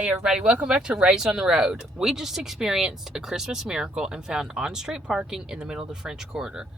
Hey everybody, welcome back to Raised on the Road. We just experienced a Christmas miracle and found on-street parking in the middle of the French Quarter.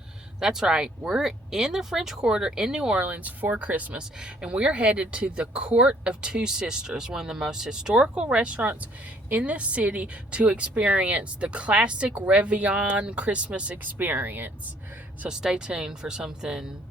That's right, we're in the French Quarter in New Orleans for Christmas, and we are headed to the Court of Two Sisters, one of the most historical restaurants in this city, to experience the classic Réveillon Christmas experience. So stay tuned for something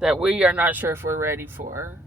that we are not sure if we're ready for.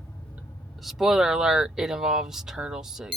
Spoiler alert, it involves turtle soup.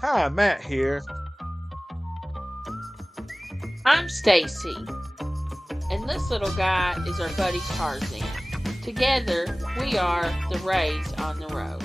Hi, Matt here. I'm Staci, and this little guy is our buddy Tarzan. Together, we are the Raised on the Road.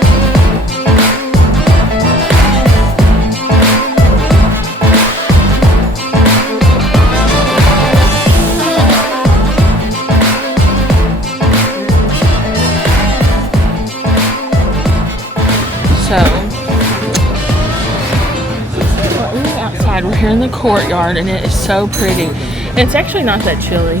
We're here in the courtyard and it is so pretty. And it's actually not that chilly.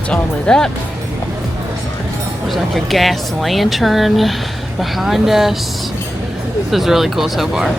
It's all lit up. There's like a gas lantern behind us. This is really cool so far.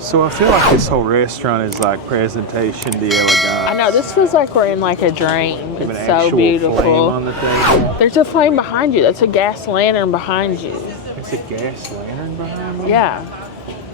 So I feel like this whole restaurant is like presentation d'elegance. I know, this feels like we're in like a dream. With it's an so actual beautiful. Flame on the table. There's a flame behind you. That's a gas lantern behind you. It's a gas lantern behind me? Yeah.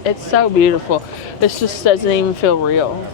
It's so beautiful. This just doesn't even feel real.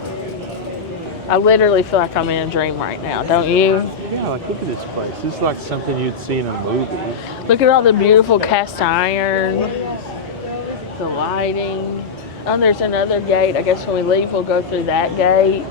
I literally feel like I'm in a dream right now, don't you? Yeah, like look at this place. This is like something you'd see in a movie. Look at all the beautiful cast iron, the lighting. Oh, there's another gate. I guess when we leave, we'll go through that gate.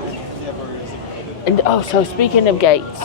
And oh, so speaking of gates,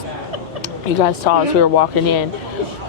you guys saw as we were walking in,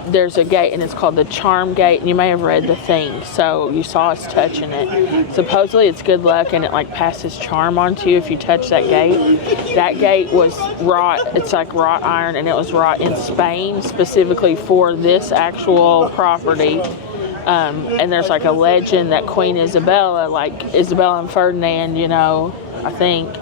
there's a gate and it's called the Charm Gate, and you may have read the thing, so you saw us touching it. Supposedly it's good luck and it like passes charm onto you if you touch that gate. That gate was wrought, it's like wrought iron, and it was wrought in Spain specifically for this actual property. And there's like a legend that Queen Isabella, like Isabella and Ferdinand, you know, I think,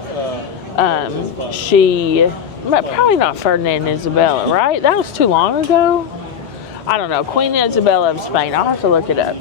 she, probably not Ferdinand and Isabella, right? That was too long ago. I don't know, Queen Isabella of Spain, I'll have to look it up.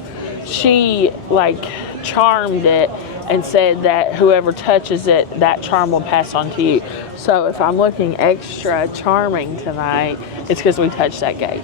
She like charmed it and said that whoever touches it, that charm will pass on to you. So if I'm looking extra charming tonight, it's because we touched that gate.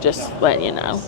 Just letting you know.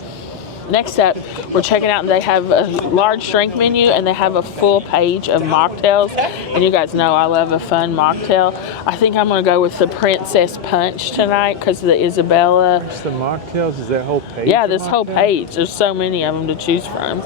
Next up, we're checking out, and they have a large drink menu, and they have a full page of mocktails. And you guys know I love a fun mocktail. I think I'm going to go with the Princess Punch tonight because of the Isabella. What's the mocktails? Is that whole page? Yeah, this whole page. There's so many of them to choose from.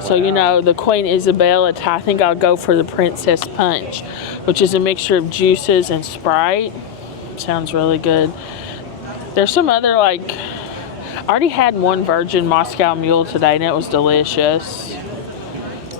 So, you know, the Queen Isabella, I think I'll go for the Princess Punch, which is a mixture of juices and Sprite. Sounds really good. There's some other, like, I already had one virgin Moscow Mule today, and it was delicious.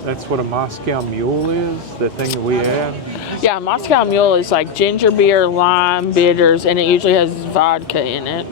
That's what a Moscow Mule is? The thing that we have? Yeah, Moscow Mule is like ginger beer, lime, bitters, and it usually has vodka in it.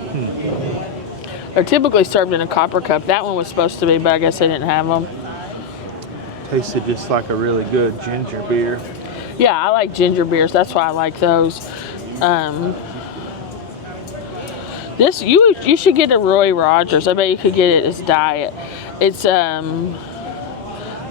They're typically served in a copper cup. That one was supposed to be, but I guess they didn't have them. Tasted just like a really good ginger beer. Yeah, I like ginger beers. That's why I like those. This you should get a Roy Rogers. I bet you could get it as diet. It's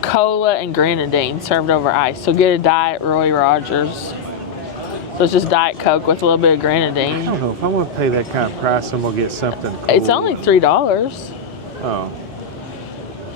cola and grenadine served over ice. So get a diet Roy Rogers. So it's just Diet Coke with a little bit of I grenadine. don't know if I want to pay that kind of price and we'll get something cool. It's only $3. Oh.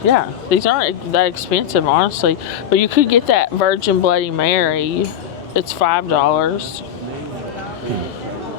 Yeah, these aren't that expensive, honestly. But you could get that Virgin Bloody Mary. It's $5.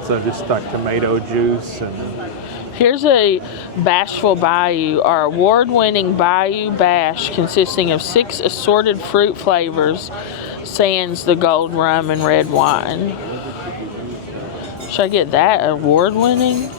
So just like tomato juice and... Here's a Bashful Bayou, our award-winning Bayou Bash consisting of 6 assorted fruit flavors, sans the gold rum and red wine. Should I get that award-winning?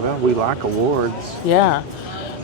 Well, we like awards. Yeah.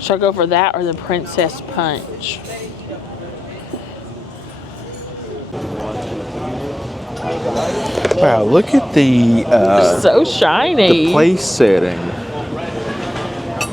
Should I go for that or the Princess Punch? Wow, look at the So shiny. the place setting.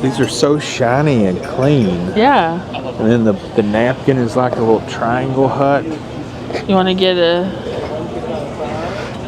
These are so shiny and clean. Yeah. And then the napkin is like a little triangle hut. You want to get a...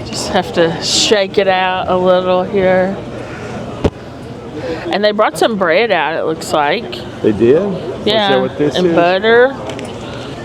Just have to shake it out a little here. And they brought some bread out, it looks like. They did? Yeah. Is that what this and is? butter.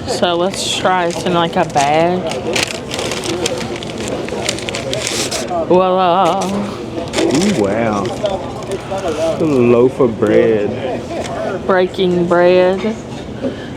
So let's try this in like a bag. Voila. Ooh, wow. A little loaf of bread. Breaking bread.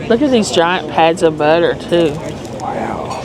Look at these giant pads of butter too. Wow.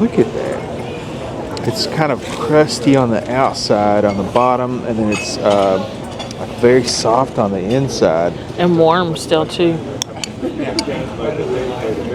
Look at that. It's kind of crusty on the outside, on the bottom, and then it's like very soft on the inside. And warm still too.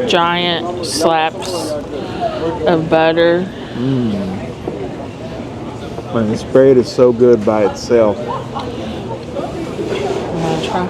Giant slaps of butter. Man, this bread is so good by itself. I'm gonna try.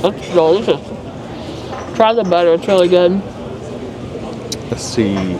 That's delicious. Try the butter, it's really good. Let's see.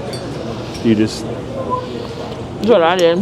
You just... That's what I did.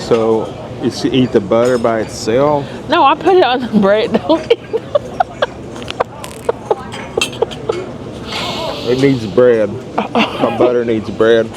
So, you eat the butter by itself? No, I put it on the bread. It needs bread. My butter needs bread.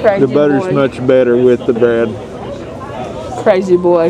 Crazy The butter's boy. much better with the bread. Crazy boy.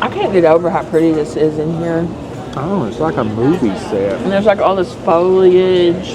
I can't get over how pretty this is in here. Oh, it's like a movie set. And there's like all this foliage.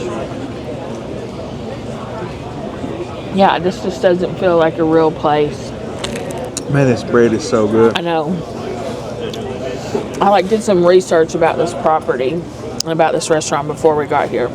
Yeah, this just doesn't feel like a real place. Man, this bread is so good. I know. I did some research about this property and about this restaurant before we got here.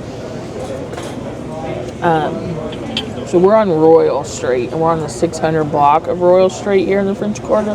So we're on Royal Street, and we're on the 600 block of Royal Street here in the French Quarter,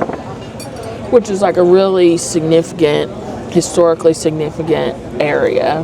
which is like a really significant, historically significant area.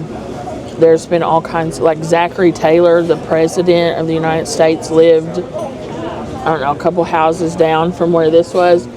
There's been all kinds of, like Zachary Taylor, the president of the United States, lived, I don't know, a couple houses down from where this was.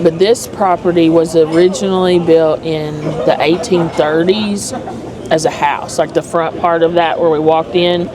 But this property was originally built in the 1830s as a house, like the front part of that where we walked in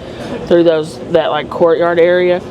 through that like courtyard area.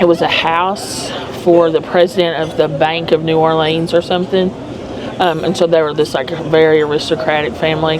It was a house for the president of the Bank of New Orleans or something. And so they were this like very aristocratic family.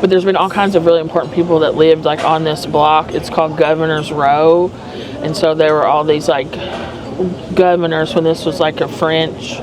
But there's been all kinds of really important people that lived like on this block. It's called Governor's Row. And so there were all these like governors when this was like a French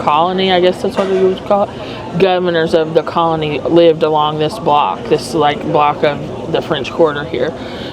colony, I guess that's what it was called. Governors of the colony lived along this block, this like block of the French Quarter here.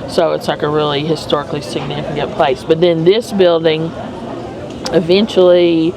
So it's like a really historically significant place. But then this building eventually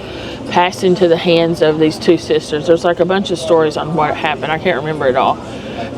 passed into the hands of these two sisters. There's like a bunch of stories on what happened. I can't remember it all.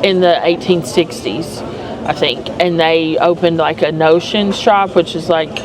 In the 1860s, I think. And they opened like a notion shop, which is like,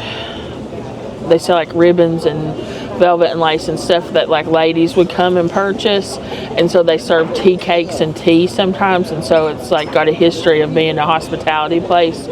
they sell like ribbons and velvet and lace and stuff that like ladies would come and purchase. And so they serve tea cakes and tea sometimes. And so it's like got a history of being a hospitality place.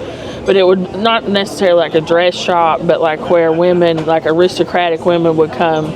But it would not necessarily like a dress shop, but like where women, like aristocratic women would come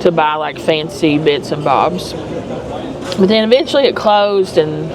to buy like fancy bits and bobs. But then eventually it closed and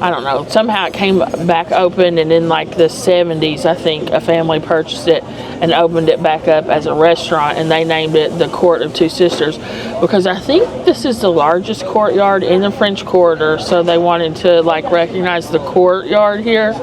I don't know, somehow it came back open, and in like the 70s, I think a family purchased it and opened it back up as a restaurant, and they named it the Court of Two Sisters, because I think this is the largest courtyard in the French Quarter, so they wanted to like recognize the courtyard here,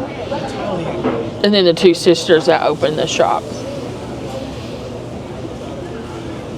and then the two sisters that opened the shop.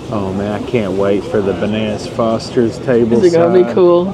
Oh man, I can't wait for the Bananas Foster's table. Is it gonna be cool?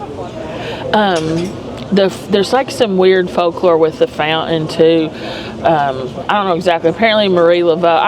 There's like some weird folklore with the fountain too. I don't know exactly. Apparently Marie Laveau.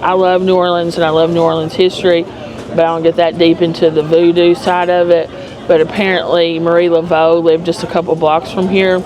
I love New Orleans and I love New Orleans history, but I don't get that deep into the voodoo side of it. But apparently Marie Laveau lived just a couple blocks from here,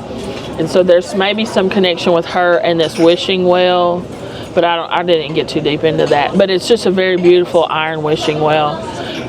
and so there's maybe some connection with her and this wishing well. But I didn't get too deep into that. But it's just a very beautiful iron wishing well,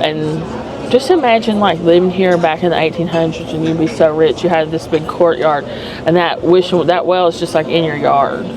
and just imagine like living here back in the 1800s and you'd be so rich. You had this big courtyard, and that well is just like in your yard.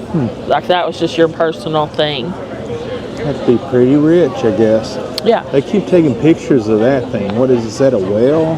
Like that was just your personal thing. That'd be pretty rich, I guess. Yeah. They keep taking pictures of that thing. What is that, a well?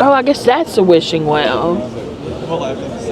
Oh, I guess that's a wishing well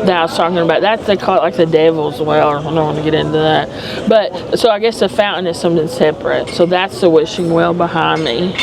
that I was talking about. They call it like the devil's well. I don't want to get into that. But, so I guess the fountain is something separate. So that's the wishing well behind me.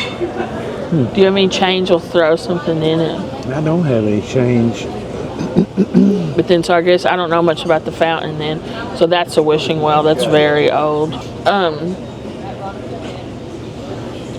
Do you have any change? We'll throw something in it. I don't have any change. But then, so I guess I don't know much about the fountain then. So that's a wishing well. That's very old.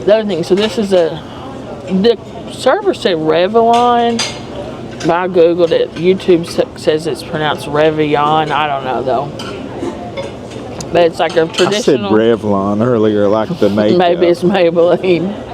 The other thing, so this is the server said Réveillon, but I googled it. YouTube says it's pronounced Réveillon. I don't know though. But it's like a traditional. I said Revlon earlier, like the makeup. Maybe it's Maybelline.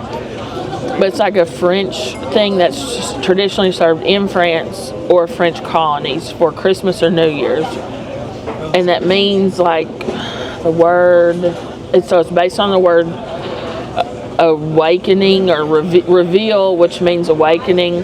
But it's like a French thing that's traditionally served in France or French colonies for Christmas or New Year's. And that means like the word, so it's based on the word awakening or reveal, which means awakening.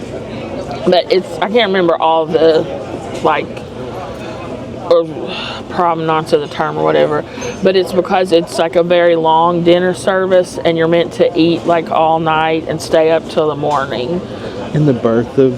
But I can't remember all the like or provenance of the term or whatever, but it's because it's like a very long dinner service and you're meant to eat like all night and stay up till the morning. In the birth of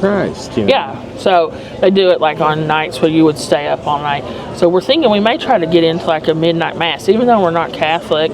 Christ, you know. Yeah, so they do it like on nights where you would stay up all night. So we're thinking we may try to get into like a midnight mass, even though we're not Catholic.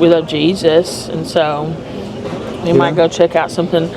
We love Jesus, and so we might go check out something.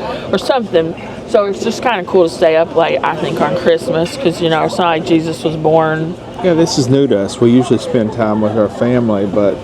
So it's just kind of cool to stay up late, I think, on Christmas, because, you know, it's not like Jesus was born. Yeah, this is new to us. We usually spend time with our family, but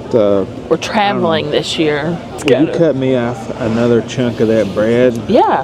we're traveling this year. Will you cut me off another chunk of that bread? Yeah.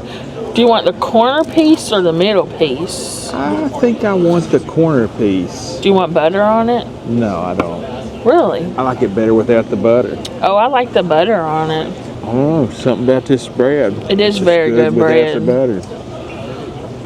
Do you want the corner piece or the middle piece? I think I want the corner piece. Do you want butter on it? No, I don't. Really? I like it better without the butter. Oh, I like the butter on it. Oh, something about this bread. It is very good bread. Butter.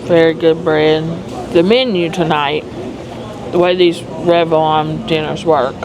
Very good bread. The menu tonight, the way these Réveillon dinners work,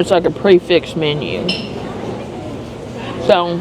it's like a prefixed menu. So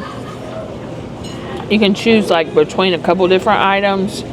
you can choose like between a couple different items,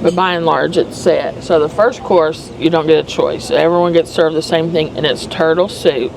but by and large it's set. So the first course, you don't get a choice. Everyone gets served the same thing, and it's turtle soup.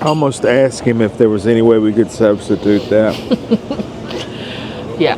I almost asked him if there was any way we could substitute that. Yeah.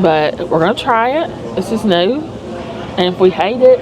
But we're going to try it. This is new. And if we hate it,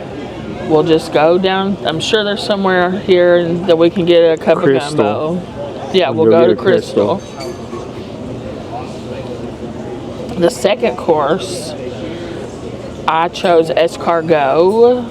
we'll just go down. I'm sure there's somewhere here that we can get a cup of gumbo. Yeah, we'll go to Crystal. The second course, I chose escargot,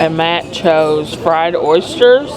and Matt chose fried oysters,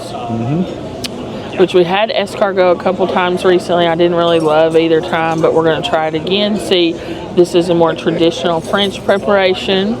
which we had escargot a couple times recently. I didn't really love either time, but we're going to try it again. See, this is a more traditional French preparation.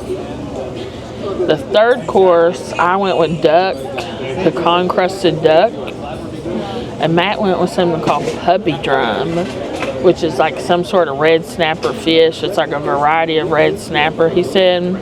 The third course, I went with duck, pecan-crusted duck, and Matt went with something called puppy drum, which is like some sort of red snapper fish. It's like a variety of red snapper, he said.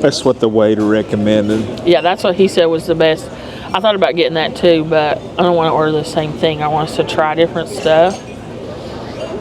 That's what the waiter recommended. Yeah, that's what he said was the best. I thought about getting that too, but I don't want to order the same thing. I want us to try different stuff.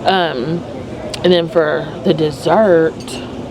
And then for the dessert,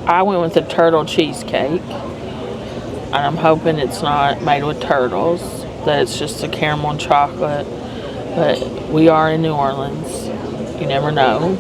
I went with the turtle cheesecake. And I'm hoping it's not made with turtles, that it's just a caramel and chocolate. But we are in New Orleans. You never know.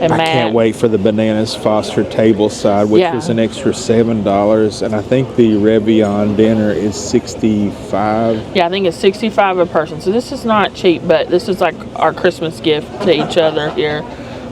And I Matt. can't wait for the Bananas Foster tableside, which Yeah. is an extra $7, and I think the Réveillon dinner is $65. Yeah, I think it's $65 a person. So this is not cheap, but this is like our Christmas gift to each other here.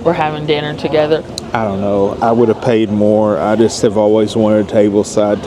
We're having dinner together. I don't know. I would have paid more. I just have always wanted a tableside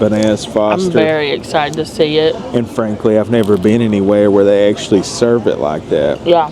Bananas Foster. I'm very excited to see it. And frankly, I've never been anywhere where they actually serve it like that. Yeah.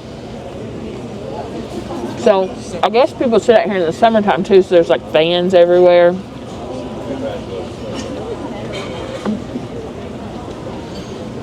So I guess people sit out here in the summertime too, so there's like fans everywhere.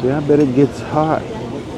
Yeah, I bet it gets hot.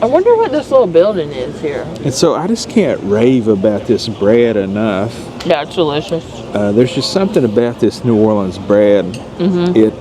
I wonder what this little building is here. And so I just can't rave about this bread enough. Yeah, it's delicious. There's just something about this New Orleans bread. It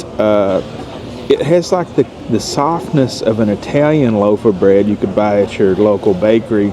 has like the softness of an Italian loaf of bread you could buy at your local bakery.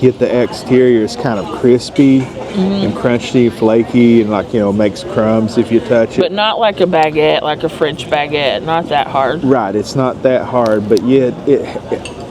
Yet the exterior is kind of crispy and crunchy, flaky, and like, makes crumbs if you touch it. But not like a baguette, like a French baguette. Not that hard. Right, it's not that hard, but yet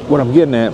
what I'm getting at,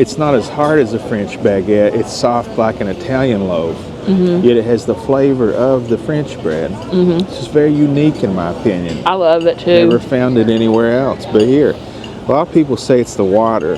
it's not as hard as a French baguette. It's soft like an Italian loaf. Yet it has the flavor of the French bread. It's just very unique in my opinion. I love it too. Never found it anywhere else but here. A lot of people say it's the water,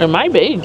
It might be.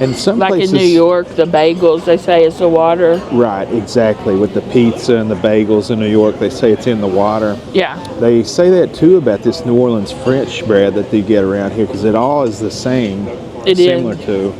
And some Like places, in New York, the bagels, they say it's the water. Right, exactly. With the pizza and the bagels in New York, they say it's in the water. Yeah. They say that too about this New Orleans French bread that they get around here, because it all is the same. It is. Similar to,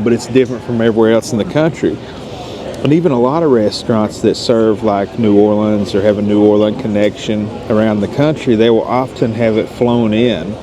but it's different from everywhere else in the country. And even a lot of restaurants that serve like New Orleans or have a New Orleans connection around the country, they will often have it flown in.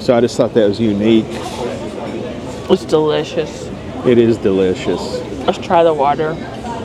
So I just thought that was unique. It's delicious. It is delicious. Let's try the water.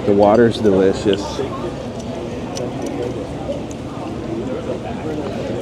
The water's delicious.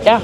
Yeah.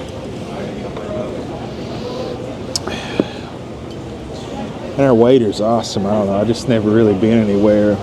And our waiter's awesome. I don't know. I just never really been anywhere.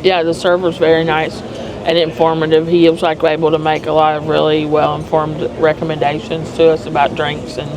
Yeah, the server's very nice and informative. He was like able to make a lot of really well-informed recommendations to us about drinks and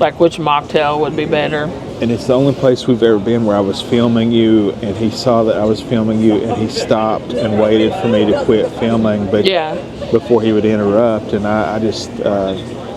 like which mocktail would be better. And it's the only place we've ever been where I was filming you and he saw that I was filming you and he stopped and waited for me to quit filming before he would interrupt. And I just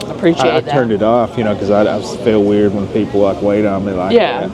appreciate I that. turned it off, because I just feel weird when people like wait on me like that.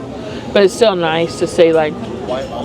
But it's still nice to see like,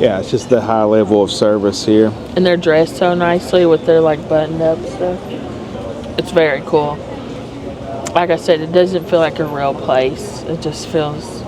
Yeah, it's just the high level of service here. and they're dressed so nicely with their like buttoned up stuff. It's very cool. Like I said, it doesn't feel like a real place. It just feels.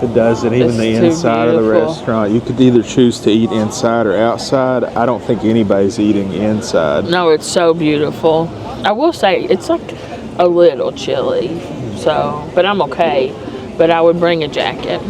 It does, and even It's the too inside of the beautiful. restaurant, you could either choose to eat inside or outside. I don't think anybody's eating inside. No, it's so beautiful. I will say it's like a little chilly, but I'm okay. But I would bring a jacket.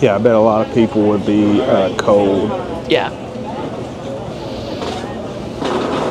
Yeah, I bet a lot of people would be cold. Yeah.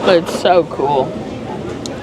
But it's so cool.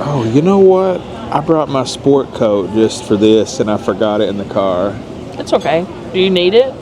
Oh, you know what? I brought my sport coat just for this, and I forgot it in the car. It's okay. Do you need it?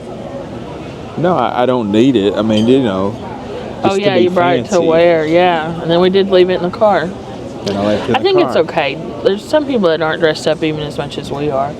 No, I don't need it. I mean, Oh yeah, you brought it to wear. Yeah, and then we did leave it in the car. And I left it in I think the it's car. okay. There's some people that aren't dressed up even as much as we are.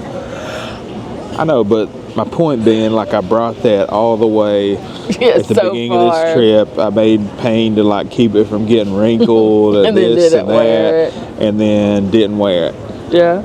I know, but my point being, like, I brought that all the way Yeah, at the so beginning far. of this trip. I made pain to like keep it from getting wrinkled and, And then this didn't and wear that, and then didn't wear it. Yeah,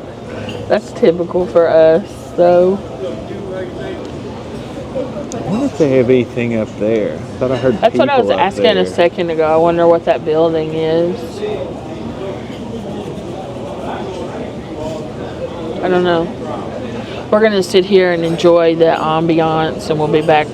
that's typical for us, though. I wonder if they have anything up there. I thought I heard. That's what I was people up asking there. a second ago. I wonder what that building is. I don't know. We're gonna sit here and enjoy the ambiance, and we'll be back.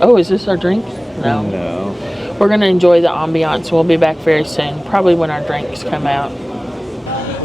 Oh, is this our drink? No. No. We're gonna enjoy the ambiance, and we'll be back very soon. Probably when our drinks come out.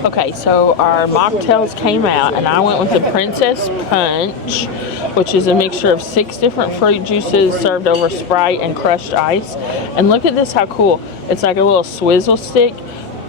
Okay, so our mocktails came out, and I went with the Princess Punch, which is a mixture of 6 different fruit juices served over Sprite and crushed ice. And look at this, how cool. It's like a little swizzle stick,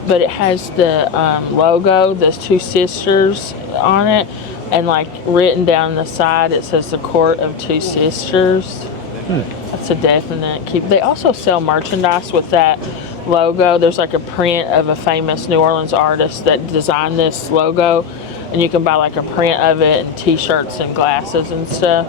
but it has the logo, those 2 sisters on it, and like written down the side, it says the Court of 2 Sisters. That's a definite keep. They also sell merchandise with that logo. There's like a print of a famous New Orleans artist that designed this logo, and you can buy like a print of it and t-shirts and glasses and stuff.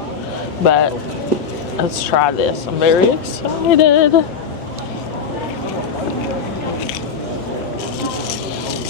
But let's try this. I'm very excited.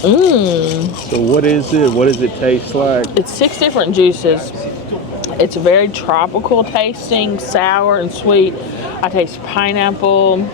So what is it? What does it taste like? It's 6 different juices. It's very tropical tasting, sour and sweet. I taste pineapple.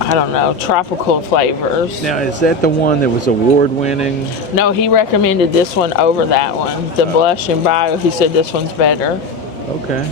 I don't know, tropical flavors. Now, is that the one that was award winning? No, he recommended this one over that one. The Blush and Bio, he said this one's better. Okay.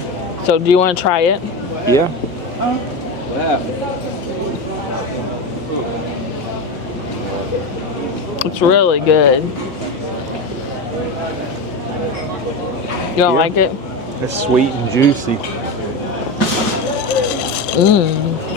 So do you want to try it? Yeah. It's really good. You don't like it? It's sweet and juicy.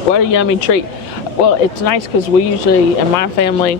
What a yummy treat. Well, it's nice because we usually, in my family,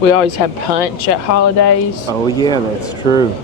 we always have punch at holidays. Oh yeah, that's true.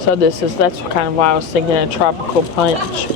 So that's kind of why I was thinking a tropical punch.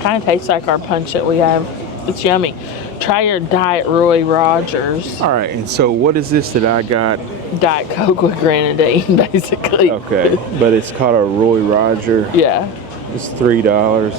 Kind of tastes like our punch that we have. It's yummy. Try your Diet Roy Rogers. All right, and so what is this that I got? Diet Coke with grenadine, basically. Okay, but it's called a Roy Roger. Yeah. It's $3,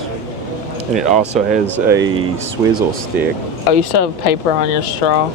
and it also has a swizzle stick. Oh, you still have paper on your straw?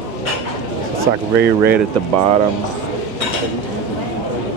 It's like very red at the bottom.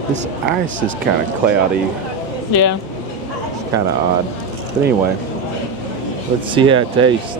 This ice is kind of cloudy. Yeah. It's kind of odd. But anyway, let's see how it tastes.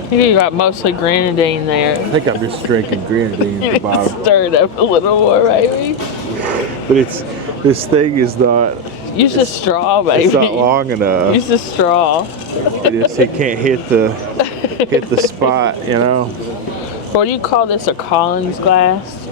I think you got mostly grenadine there. I think I'm just drinking grenadine at the bottom. Stir it up a little more, baby. But this thing is not. Use the straw, baby. It's not long enough. Use the straw. It can't hit the spot, you know. What do you call this? A Collins glass?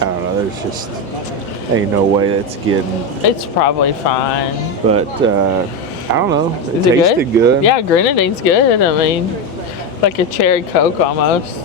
I don't know. There's just ain't no way that's getting. It's probably fine. But I don't know. It Is it tasted good. Yeah, grenadine's good. I mean, like a cherry Coke almost.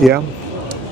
Yeah.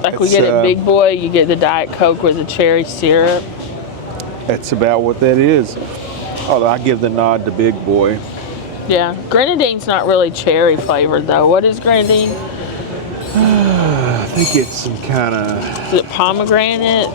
Like we get at Big Boy, you get the Diet Coke with the cherry syrup. That's about what that is. Although I give the nod to Big Boy. Yeah, grenadine's not really cherry flavored though. What is grenadine? I think it's some kind of. Is it pomegranate?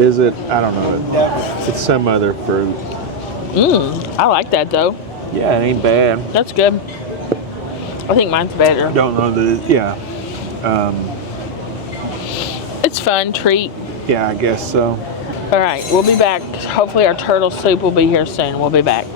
Is it? I don't know. It's some other fruit. I like that though. Yeah, it ain't bad. That's good. I think mine's better. Don't know that. Yeah. It's fun treat. Yeah, I guess so. All right, we'll be back. Hopefully our turtle soup will be here soon. We'll be back.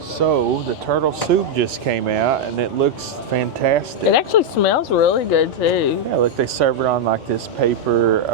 So the turtle soup just came out, and it looks fantastic. It actually smells really good too. Yeah, look, they serve it on like this paper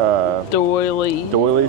Doily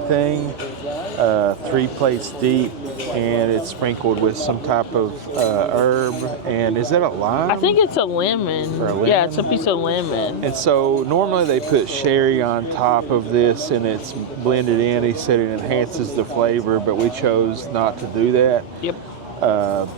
thing, 3 plates deep, and it's sprinkled with some type of herb. And is that a lime? I think it's a lemon. Or a lemon? Yeah, it's a piece of lemon. And so normally they put sherry on top of this, and it's blended in. He said it enhances the flavor, but we chose not to do that. Yep. Because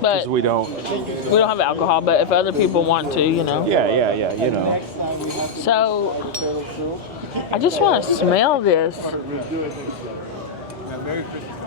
But we don't have alcohol, but if other people want to, you know. Yeah, you know. So, I just want to smell this.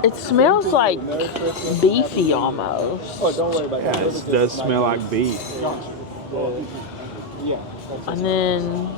It smells like beefy almost. Yeah, it does smell like beef. And then,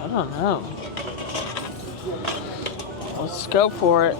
I don't know. Let's go for it.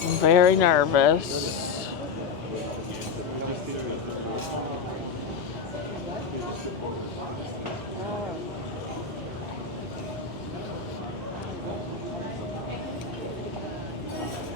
I'm very nervous.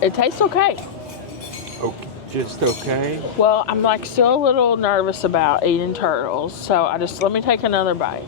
It tastes okay. Okay, just okay. Well, I'm like still a little nervous about eating turtles, so let me take another bite.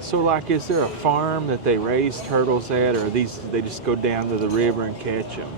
So, like, is there a farm that they raise turtles at, or they just go down to the river and catch them?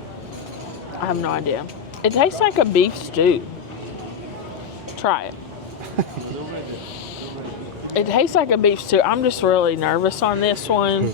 I have no idea. It tastes like a beef stew. Try it. It tastes like a beef stew. I'm just really nervous on this one.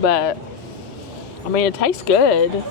But, I mean, it tastes good.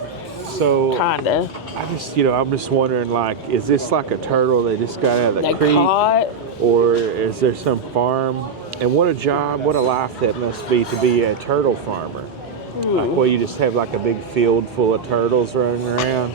So, Kinda. I'm just wondering, like, is this like a turtle they just got out of the They creek? caught. Or is there some farm? And what a job, what a life that must be to be a turtle farmer. Like, well, you just have like a big field full of turtles running around.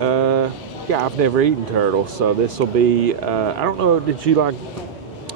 Yeah, I've never eaten turtles, so this will be, I don't know, did you like,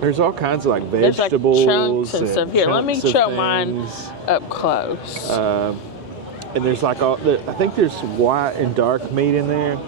there's all kinds of like vegetables. There's like chunks and stuff. Here, let me show mine up close. And there's like I think there's white and dark meat in there.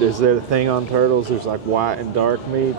Is that a thing on turtles? There's like white and dark meat?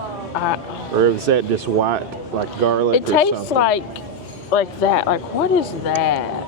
Or is that just white, like garlic or something? It tastes like that. Like, what is that?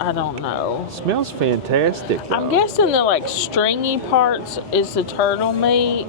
I don't know. It smells fantastic, though. I'm guessing the like stringy parts is the turtle meat.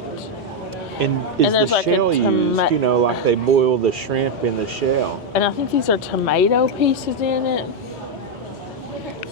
And is the like shell used? You know, like they boil the shrimp in the shell. And I think these are tomato pieces in it.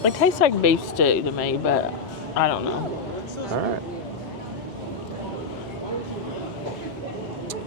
It tastes like beef stew to me, but I don't know. All right.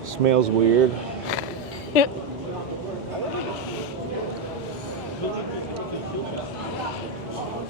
Smells weird.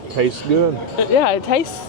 Tastes good. Yeah, it tastes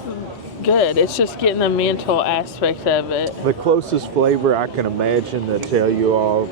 good. It's just getting the mental aspect of it. The closest flavor I can imagine to tell you all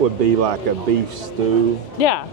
would be like a beef stew. Yeah,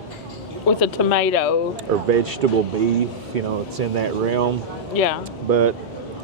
with a tomato. Or vegetable beef, you know, it's in that realm. Yeah. But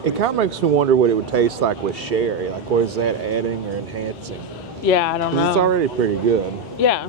it kind of makes me wonder what it would taste like with sherry. Like, what is that adding or enhancing? Yeah, I don't know. It's already pretty good. Yeah.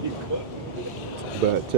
But,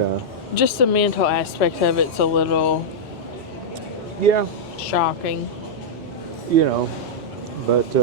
just the mental aspect of it's a little... Yeah. Shocking. You know, but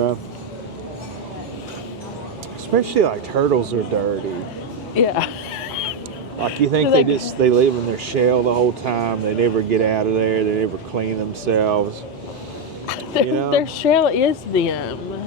especially like turtles are dirty. Yeah. Like you think they live in their shell the whole time. They never get out of there. They never clean themselves. Their shell is them.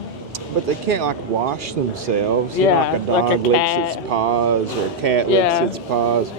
But they can't like wash themselves. Yeah, you know, like a dog licks its paws or a cat licks its paws.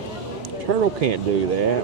Turtle can't do that.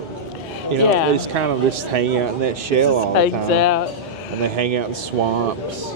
You know, they just kind of just hang out in that shell all the time. Out. And they hang out in swamps.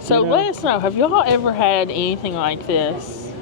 So let us know, have y'all ever had anything like this?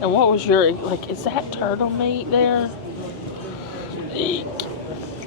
And what was your, like, is that turtle meat there? Eek.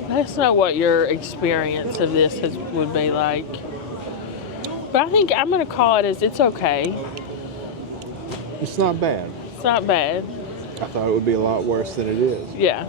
Let us know what your experience of this would be like. But I think I'm going to call it as it's okay. It's not bad. It's not bad. I thought it would be a lot worse than it is. Yeah.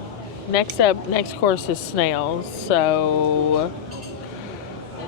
Next course is snails, so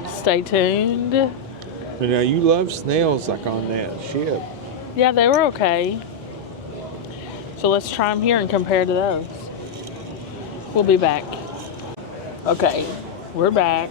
stay tuned. But now you love snails like on that ship. Yeah, they were okay. So let's try them here and compare to those. We'll be back. Okay, we're back.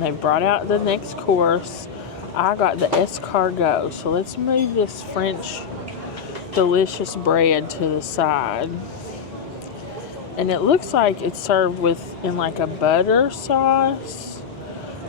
They brought out the next course. I got the escargot. So let's move this French delicious bread to the side. And it looks like it's served in like a butter sauce.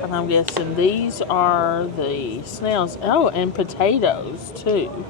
And I'm guessing these are the snails. Oh, and potatoes too.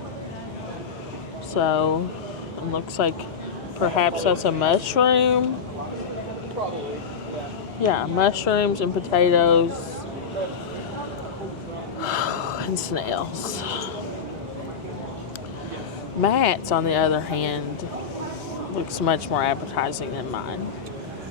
So it looks like perhaps that's a mushroom. Yeah, mushrooms and potatoes and snails. Matt's, on the other hand, looks much more appetizing than mine.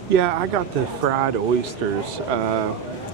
Yeah, I got the fried oysters.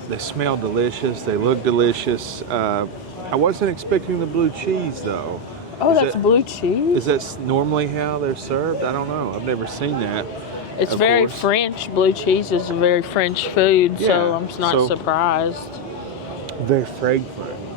They smell delicious. They look delicious. I wasn't expecting the blue cheese though. Oh, that's blue cheese? Is that normally how they're served? I don't know. I've never seen that. It's very French. Blue cheese is a very French food, so I'm not surprised. Very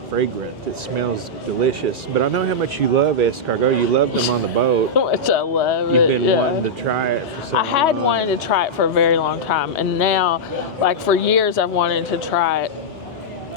fragrant. It smells delicious. But I know how much you love escargot. You loved them on the boat. How much I love it. You've been wanting to try it for so long. I had wanted to try it for a very long time, and now, like for years, I've wanted to try it.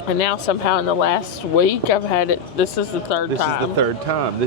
And now somehow in the last week, I've had it. This is the third time.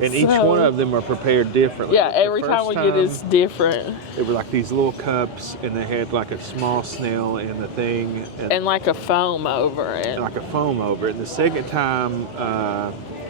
And each one of them are prepared differently. Yeah, every time we get it's different. They were like these little cups, and they had like a small snail in the thing. And like a foam over it. And the second time...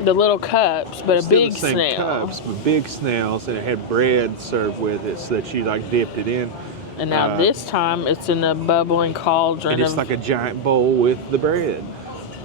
the little cups, but a big snail. Cups, but big snails, and it had bread served with it so that you like dipped it in. And now this time, it's in a bubbling cauldron. And it's like a giant bowl with the bread.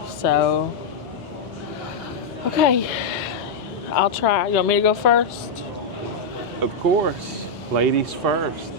So... Okay. I'll try. You want me to go first? Of course. Ladies first.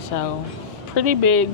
So, pretty big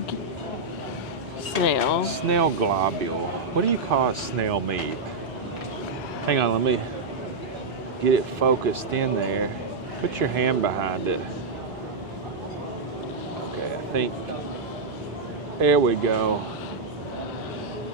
snail. Snail globule. What do you call it? Snail meat. Hang on, let me get it focused in there. Put your hand behind it. Okay, I think. There we go.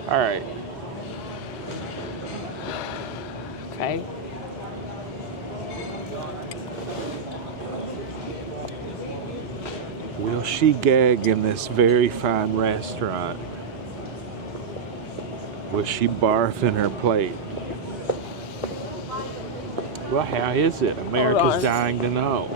All right. Okay. Will she gag in this very fine restaurant? Will she barf in her plate? Well, how is it? America's dying to know.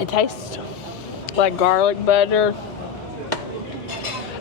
It tastes like garlic butter.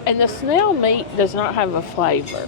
And the snail meat does not have a flavor.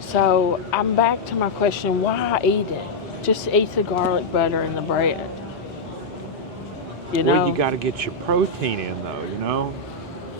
So I'm back to my question, why eat it? Just eat the garlic butter and the bread. You know? Well, you got to get your protein in, though, you know?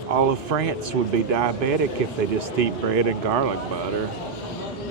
All of France would be diabetic if they just eat bread and garlic butter.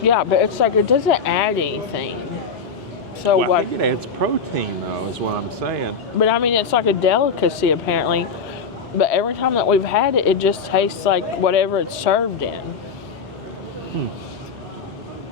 Yeah, but it's like it doesn't add anything. So well, what? I think it adds protein, though, is what I'm saying. But I mean, it's like a delicacy apparently. But every time that we've had it, it just tastes like whatever it's served in.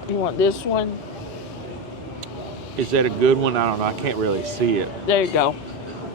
You want this one? Is that a good one? I don't know. I can't really see it. There you go.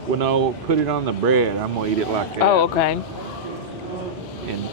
Well, no, put it on the bread. I'm going to eat it like that. Oh, okay. And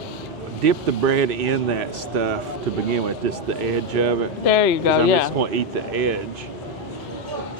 dip the bread in that stuff to begin with, just the edge of it. There you go, I'm yeah. just going to eat the edge.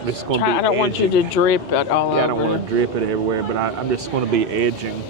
It's going to be I don't want you to drip it all over. Yeah, I don't want to drip it everywhere, but I'm just going to be edging.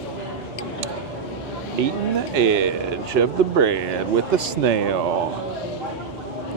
Eating the edge of the bread with the snail.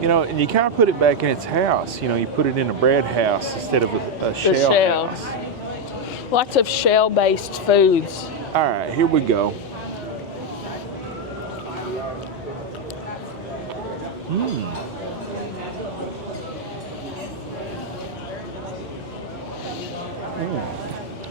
You know, and you kind of put it back in its house. You know, you put it in a bread house instead of a shell house. Lots of shell-based foods. All right, here we go.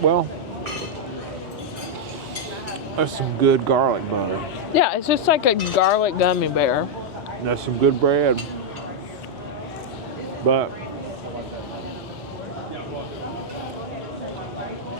Well, that's some good garlic butter. Yeah, it's just like a garlic gummy bear. That's some good bread. But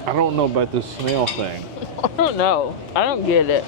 I don't know about this snail thing. I don't know. I don't get it.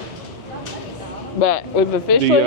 But we've officially...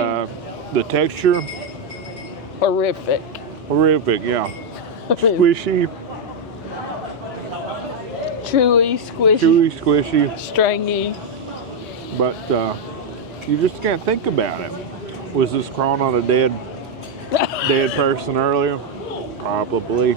The texture? Horrific. Horrific, yeah. Squishy. Chewy, squishy. Chewy, squishy. Stringy. But you just can't think about it. Was this crawling on a dead person earlier? Probably.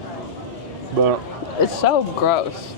But it's so gross.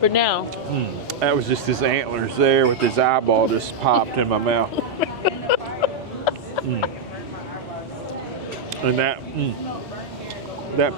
But now... that was just his antlers there with his eyeball just popped in my mouth. And that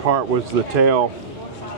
part was the tail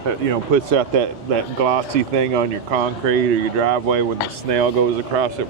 that, you know, puts out that glossy thing on your concrete or your driveway when the snail goes across it.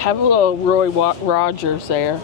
Have a little Roy Rogers there.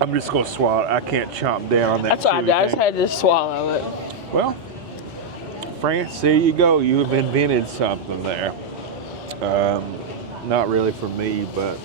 I'm just going to swallow it. I can't chomp down on that. That's what I did. I just had to swallow it. Well, France, there you go. You have invented something there. Not really for me, but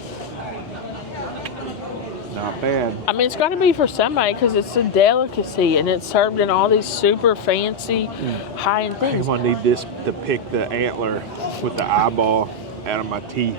not bad. I mean, it's got to be for somebody because it's a delicacy and it's served in all these super fancy, high-end things. I'm going to need this to pick the antler with the eyeball out of my teeth.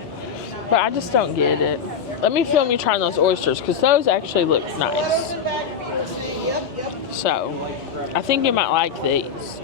But I just don't get it. Let me film you trying those oysters because those actually look nice. So, I think you might like these.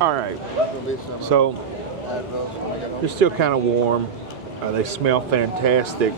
All right. So, they're still kind of warm. They smell fantastic.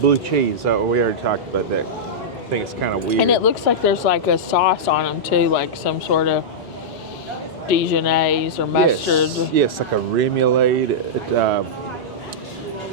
Blue cheese. We already talked about that. I think it's kind of weird. And it looks like there's like a sauce on them too, like some sort of Dijonnaise or mustard. Yes, like a remoulade. It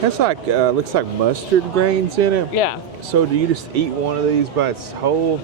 has like looks like mustard grains in it. Yeah. So do you just eat one of these by its whole?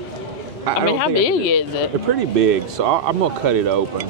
I mean, how big is it? They're pretty big, so I'm gonna cut it open.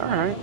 All right.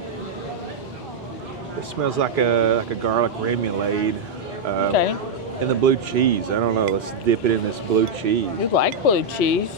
It smells like a garlic remoulade. Okay. And the blue cheese. I don't know. Let's dip it in this blue cheese. You like blue cheese?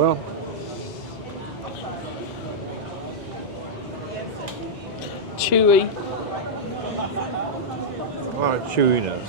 Well, Chewy. a lot of chewiness.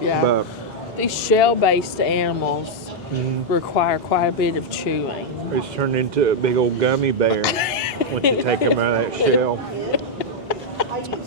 Yeah. But These shell-based animals require quite a bit of chewing. it's turned into a big old gummy bear once you take them out of that shell.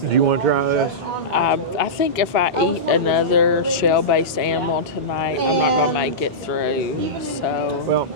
Do you want to try this? I think if I eat another shell-based animal tonight, I'm not going to make it through. So, Well,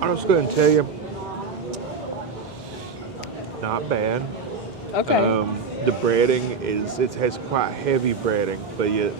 I'm just going to tell you, not bad. okay. The breading it has quite heavy breading, but yet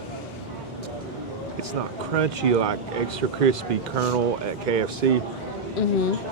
it's not crunchy like extra crispy kernel at KFC.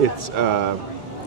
It's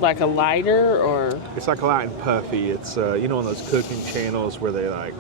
Like a lighter or it's like light and puffy. It's you know, on those cooking channels where they like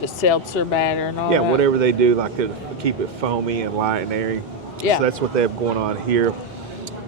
the seltzer batter and all yeah, that? whatever they do, like to keep it foamy and light and airy. Yeah. So that's what they have going on here.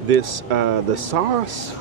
This the sauce.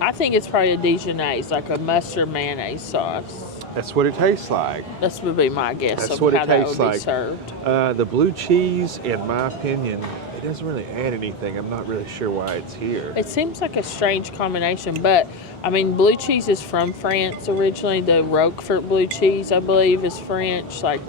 I think it's probably a Dijonnaise, like a mustard mayonnaise sauce. That's what it tastes like. This would be my guess That's of what it how that tastes would be like. served. The blue cheese, in my opinion, it doesn't really add anything. I'm not really sure why it's here. It seems like a strange combination, but I mean, blue cheese is from France originally. The Roquefort blue cheese, I believe, is French, like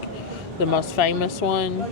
the most famous one.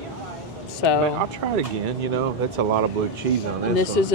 But I'll So try it again. You know, that's a lot of blue cheese on this. and this one. is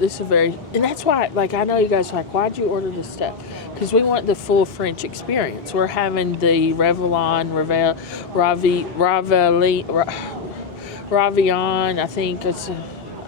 this is very, and that's why, like, I know you guys are like, why'd you order this stuff? Because we want the full French experience. We're having the Réveillon, Réveillon, I think it's,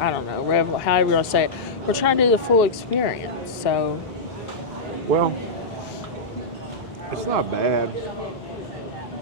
I don't know, however you want to say it. We're trying to do the full experience. So, Well, it's not bad,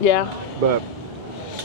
yeah. but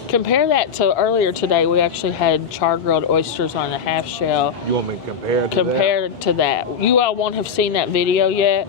Compare that to earlier today, we actually had char-grilled oysters on a half shell. you want me to compare it to that? Compared to that. You all won't have seen that video yet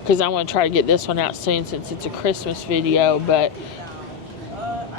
because I want to try to get this one out soon since it's a Christmas video, but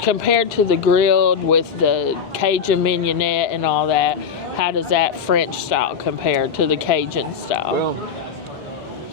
compared to the grilled with the Cajun mignonette and all that, how does that French style compare to the Cajun style? Well,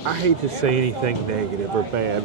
I hate to say anything negative or bad.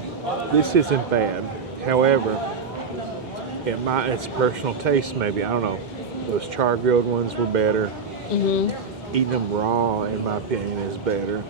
This isn't bad. However, it's personal taste maybe. I don't know. Those char-grilled ones were better. Eating them raw, in my opinion, is better.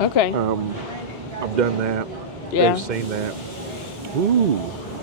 Okay. I've done that. Yeah. They've seen that. Ooh.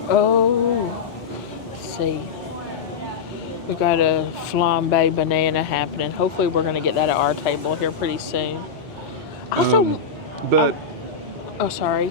Oh, let's see. We got a flambe banana happening. Hopefully we're going to get that at our table here pretty soon. Also, But oh, sorry.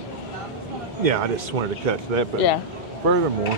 yeah, I just wanted to cut to that. But Yeah. furthermore,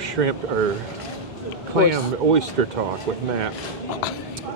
shrimp or clam oyster talk with Matt.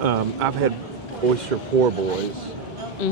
I've had oyster poor boys. I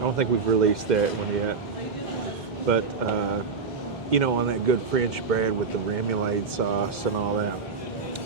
don't think we've released that one yet. But you know, on that good French bread with the remoulade sauce and all that,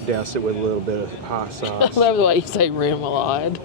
douse it with a little bit of hot I sauce. love the way you say remoulade.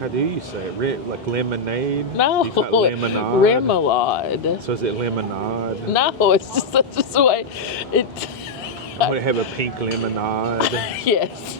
How do you say it? Like lemonade? No, You call it lemonade? remoulade. So is it lemonade? No, it's just that's just the way it. I'm gonna have a pink lemonade. Yes.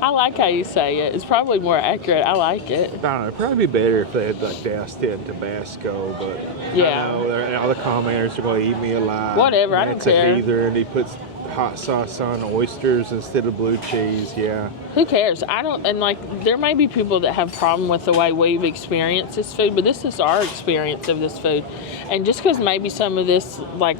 I like how you say it. It's probably more accurate. I like it. I don't know. It'd probably be better if they had like doused it in Tabasco, but Yeah. I know all the commenters are going to eat me alive. Whatever, I don't Matt's care. a heather, and he puts hot sauce on oysters instead of blue cheese. Yeah. Who cares? I don't, and like, there may be people that have problem with the way we've experienced this food, but this is our experience of this food. And just because maybe some of this, like,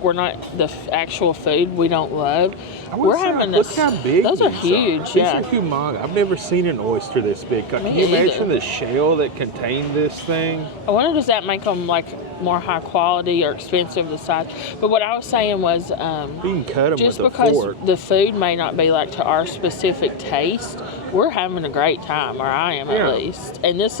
we're not the actual food we don't love, we're having Look this. how big Those are these huge, These yeah. are humongous. I've never seen an oyster this big. Can Me you imagine either. the shell that contained this thing? I wonder, does that make them like more high quality or expensive the size? But what I was saying was, You can cut them just with a because fork. the food may not be like to our specific taste, we're having a great time, or I am Yeah. at least. And this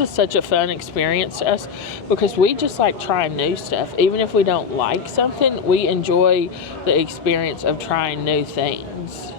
is such a fun experience to us because we just like trying new stuff. Even if we don't like something, we enjoy the experience of trying new things.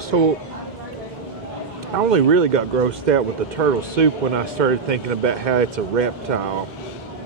So I only really got grossed out with the turtle soup when I started thinking about how it's a reptile.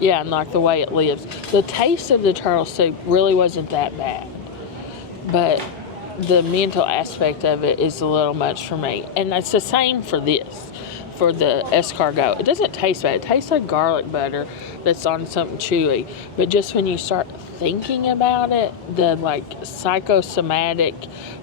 Yeah, and like the way it lives. The taste of the turtle soup really wasn't that bad. But the mental aspect of it is a little much for me. And it's the same for this. for the escargot. It doesn't taste bad. It tastes like garlic butter that's on something chewy. But just when you start thinking about it, the like psychosomatic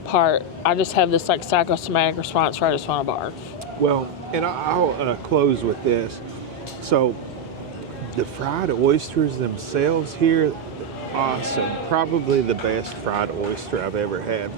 part, I just have this like psychosomatic response where I just want to barf. Well, and I'll close with this. So the fried oysters themselves here, awesome. Probably the best fried oyster I've ever had.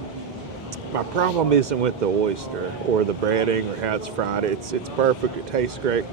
My problem isn't with the oyster or the breading or how it's fried. It's perfect. It tastes great.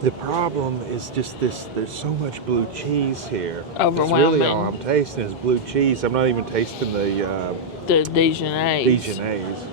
The problem is just this. There's so much blue cheese here. Overwhelming. That's really all I'm tasting is blue cheese. I'm not even tasting the Dijonnaise. Dijonnaise.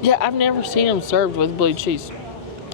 Yeah, I've never seen them served with blue cheese.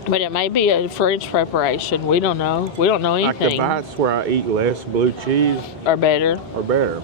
But it may be a French preparation. We don't know. We don't know Like the anything. bites where I eat less blue cheese Or better. are better.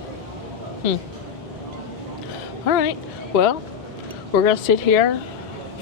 All right. Well, we're going to sit here,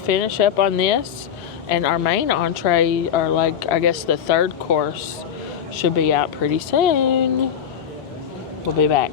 finish up on this. And our main entree, or like, I guess the third course, should be out pretty soon. We'll be back.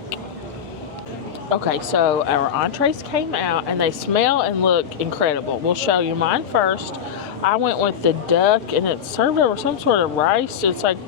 Okay, so our entrees came out and they smell and look incredible. We'll show you mine first. I went with the duck and it's served over some sort of rice. It's like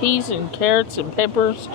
peas and carrots and peppers.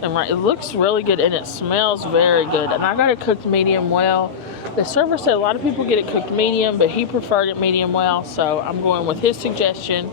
And it looks really good and it smells very good. And I got it cooked medium well. The server said a lot of people get it cooked medium, but he preferred it medium well, so I'm going with his suggestion.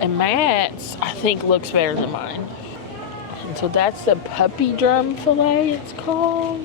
And Matt's, I think, looks better than mine. And so that's the puppy drum fillet, it's called.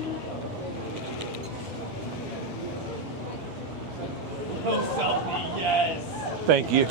Thank you.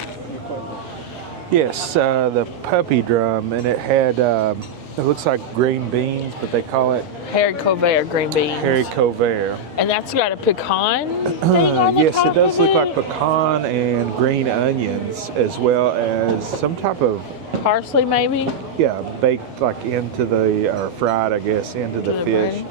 Yes, the puppy drum, and it had, it looks like green beans, but they call it Haricot green beans. haricot. And that's got a pecan thing on the Yes, top it does of look like pecan and green onions, as well as some type of, parsley, maybe? yeah, baked like into the, or fried, I guess, into the fish.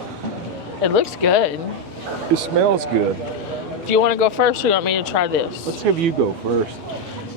It looks good. It smells good. Do you want to go first or do you want me to try this? Let's have you go first.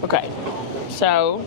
Okay, so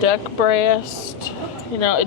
duck breast. You know,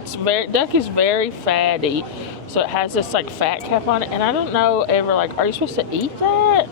duck is very fatty, so it has this like fat cap on it. And I don't know ever like, are you supposed to eat that?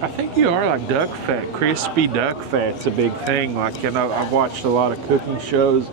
I think you are like duck fat. Crispy duck fat's a big thing. Like, you know, I've watched a lot of cooking shows,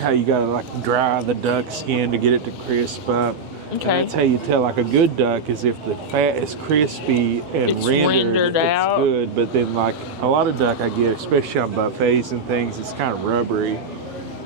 how you gotta like dry the duck skin to get it to crisp up. Okay. And that's how you tell like a good duck is if the fat is crispy and It's rendered, rendered out. it's good. But then like a lot of duck I get, especially on buffets and things, it's kind of rubbery.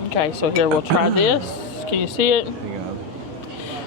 Okay, so here we'll try this. Can you see it? You know.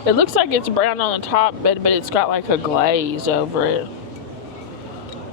It looks like it's brown on the top, but it's got like a glaze over it.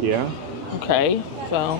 Yeah. Okay, so.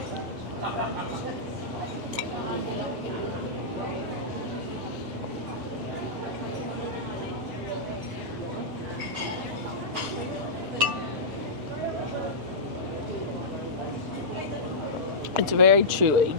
It's very chewy,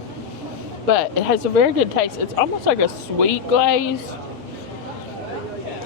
but it has a very good taste. It's almost like a sweet glaze.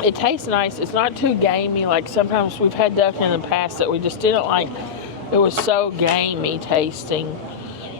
It tastes nice. It's not too gamey. Like sometimes we've had duck in the past that we just didn't like. It was so gamey tasting.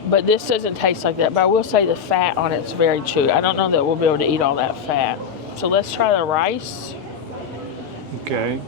But this doesn't taste like that. But I will say the fat on it's very chewy. I don't know that we'll be able to eat all that fat. So let's try the rice. Okay.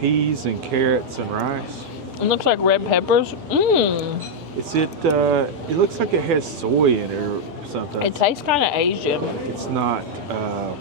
Peas and carrots and rice. It looks like red peppers. Mmm. Is it? It looks like it has soy in it or something. It tastes kind of Asian. It's not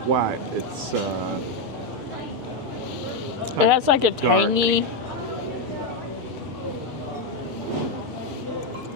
white. It's. It has like a dark. tangy.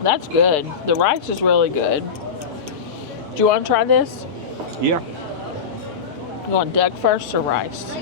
That's good. The rice is really good. Do you want to try this? Yeah. You want duck first or rice?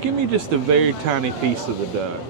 Give me just a very tiny piece of the duck.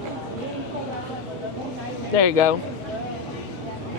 There you go.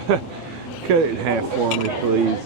Cut it in half for me, please.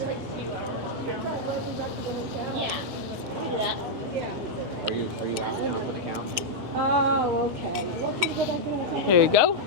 Are you asking for the count? Oh, okay. Here you go.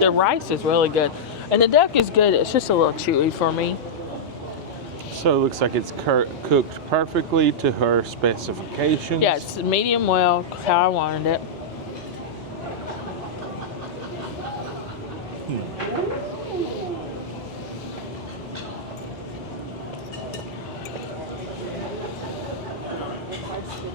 The rice is really good. And the duck is good. It's just a little chewy for me. So it looks like it's cooked perfectly to her specifications. Yeah, it's medium well, how I wanted it.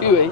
chewy.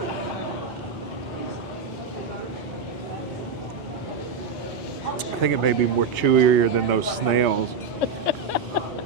I think it may be more chewier than those snails.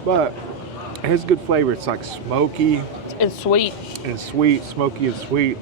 But it has good flavor. It's like smoky And sweet. and sweet, smoky and sweet.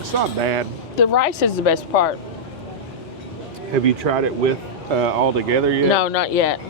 It's not bad. The rice is the best part. Have you tried it with all together yet? No, not yet.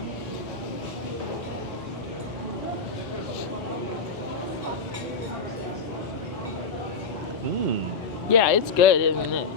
Yeah, it's good, isn't it?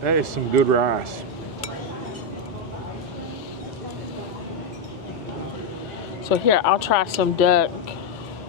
That is some good rice. So here, I'll try some duck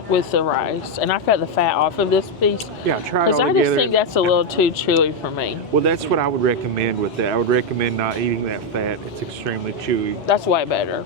with the rice. And I cut the fat off of this piece. Yeah, try it Because all I together. just think that's a little too chewy for me. Well, that's what I would recommend with that. I would recommend not eating that fat. It's extremely chewy. That's way better.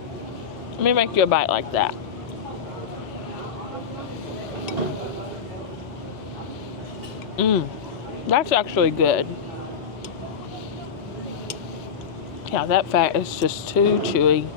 Let me make you a bite like that. That's actually good. Yeah, that fat is just too chewy.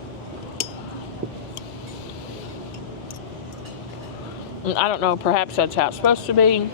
I don't know, perhaps that's how it's supposed to be.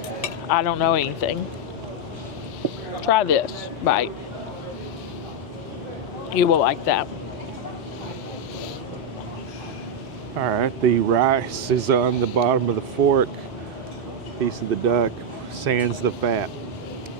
I don't know anything. Try this bite. You will like that. All right, the rice is on the bottom of the fork. Piece of the duck, sans the fat,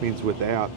means without.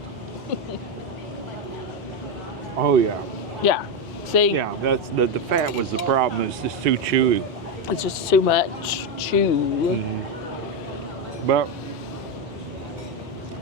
Oh yeah, Yeah. See? yeah. That's the fat was the problem. It's just too chewy. It's just too much chew. But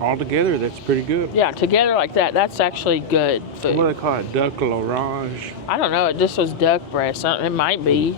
all together, that's pretty good. Yeah, together like that, that's actually good food. What do they call it? Duck à l'orange. I don't know. It just was duck breast. It might be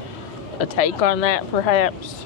a take on that, perhaps.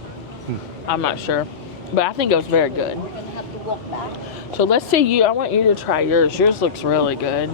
I'm not sure, but I think it was very good. We're gonna have to walk back. So let's see you. I want you to try yours. Yours looks really good.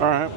All right.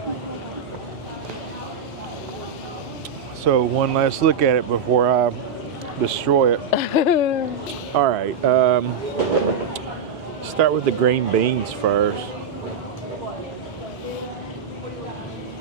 So one last look at it before I destroy it. All right. Start with the green beans first.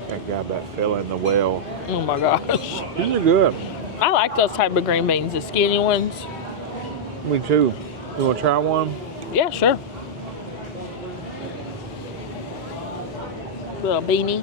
That guy about fell in the well. Oh my gosh, These are good. I like those type of green beans, the skinny ones. Me too. You want to try one? Yeah, sure. Little beanie.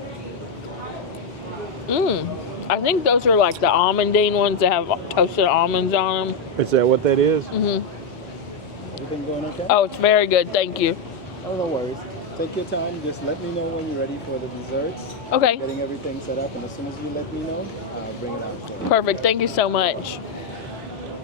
I think those are like the almondine ones that have toasted almonds on them. Is that what that is? Everything going okay? Oh, it's very good. Thank you. Oh, no worries. Take your time. Just let me know when you're ready for the desserts. Okay, Getting everything set up, and as soon as you let me know, I'll bring it out for you. perfect. Thank you so much.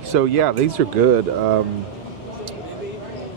So yeah, these are good.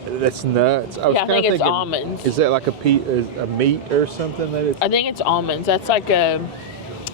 That's nuts. I was Yeah, I kinda think it's thinking, almonds. Is that like a meat or something that it's? I think it's almonds. That's like a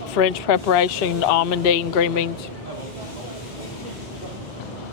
French preparation, almondine green beans.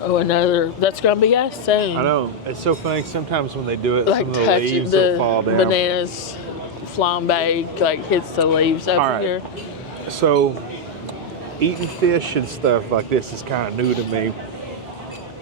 Oh, another. That's gonna be us soon. I know. It's so funny. Sometimes when they do it, Like some of the touching leaves will the fall down. bananas flambe, like hits the leaves up All right. here. So eating fish and stuff like this is kind of new to me,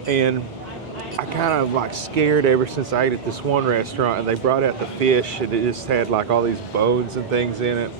and I kind of like scared ever since I ate at this one restaurant and they brought out the fish and it just had like all these bones and things in it.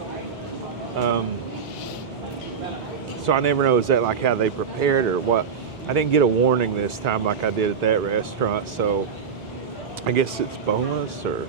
So I never know, is that like how they prepared or what? I didn't get a warning this time like I did at that restaurant, so I guess it's boneless or...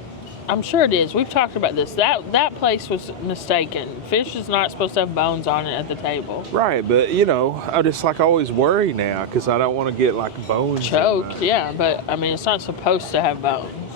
I'm sure it is. We've talked about this. That place was mistaken. Fish is not supposed to have bones on it at the table. Right, but you know, I just like always worry now because I don't want to get like bones. in Choke, my- yeah, but I mean, it's not supposed to have bones.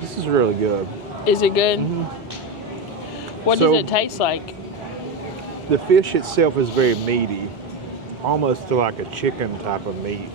This is really good. Is it good? What So- does it taste like? The fish itself is very meaty, almost to like a chicken type of meat.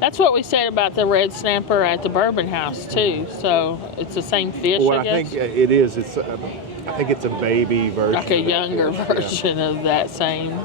That's what we said about the red snapper at the Bourbon House too. So it's the same fish, What I I guess. think it is, I think it's a baby version. Like a of that younger fish, yeah. version of that same.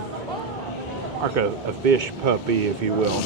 Like a fish puppy, if you will.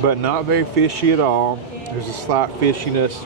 But not very fishy at all. There's a slight fishiness.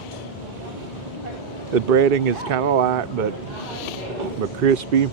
The breading is kind of light, but crispy.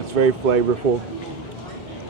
It's very flavorful.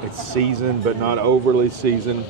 It's seasoned, but not overly seasoned.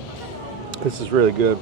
This is really good.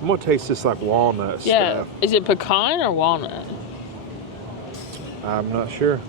I'm gonna taste this like walnut Yeah. stuff. Is it pecan or walnut? I'm not sure.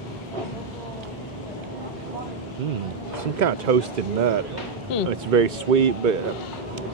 Some kind of toasted nut. It's very sweet, but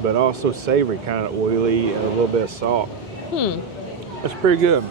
but also savory, kind of oily, and a little bit of salt. That's pretty good.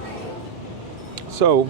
So,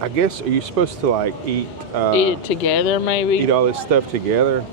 I guess, are you supposed to like eat Eat it together, maybe. eat all this stuff together?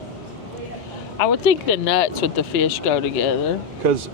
I would think the nuts with the fish go together. Because,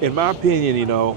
in my opinion, you know,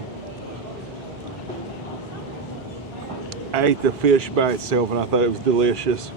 I ate the fish by itself and I thought it was delicious.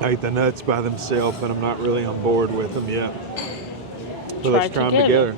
I ate the nuts by themselves and I'm not really on board with them yet. So let's try them together.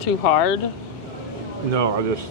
Too hard? No, I just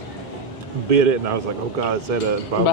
bit it and I was like, oh God, is that a bone?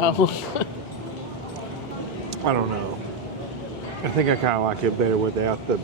I don't know. I think I kind of like it better without the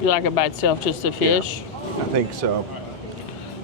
You like it by itself, just the fish? I think so.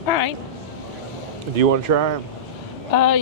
All right. Do you want to try it?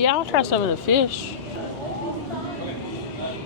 Yeah, I'll try some of the fish.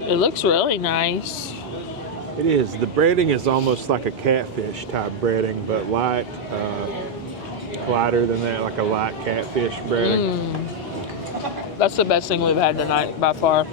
It looks really nice. It is. The breading is almost like a catfish type breading, but light, lighter than that, like a light catfish breading. That's the best thing we've had tonight by far.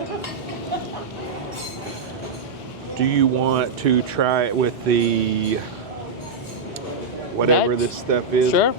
Do you want to try it with the whatever Nuts? this stuff is? Sure.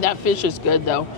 That fish is good though.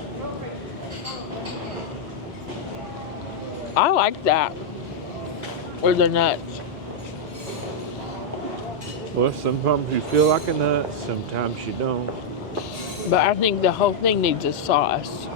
I like that. With the nuts. Well, sometimes you feel like a nut, sometimes you don't. But I think the whole thing needs a sauce.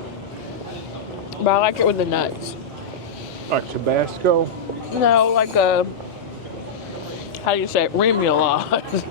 But I like it with the nuts. Like Tabasco? No, like a, how do you say it? Remoulade.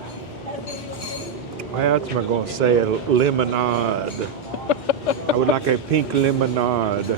Well, that's what I'm going to say, a lemonade. I would like a pink lemonade.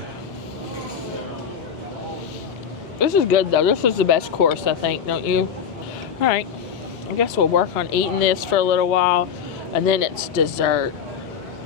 This is good though. This is the best course, I think, don't you? All right. I guess we'll work on eating this for a little while, and then it's dessert.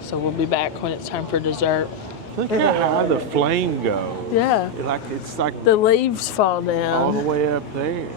So we'll be back when it's time for dessert. Look at how the flame goes. Yeah. It's like The leaves fall all the down. way up there.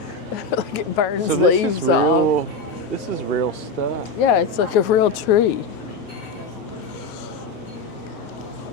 Like it burns So leaves off. This is real stuff. Yeah, it's like a real tree.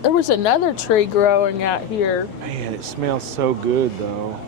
There was another tree growing out here. Man, it smells so good though.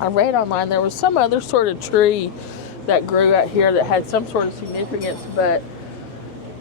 I read online there was some other sort of tree that grew out here that had some sort of significance, but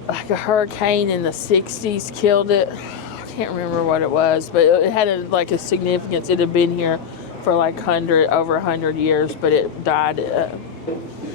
like a hurricane in the 60s killed it. I can't remember what it was, but it had a significance. It had been here for like over 100 years, but it died.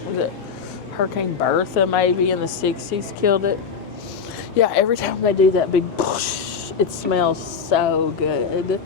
Was it Hurricane Bertha maybe in the 60s killed it? Yeah, every time they do that big push, it smells so good.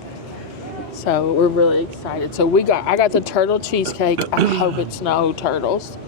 So we're really excited. So I got the turtle cheesecake. I hope it's no turtles.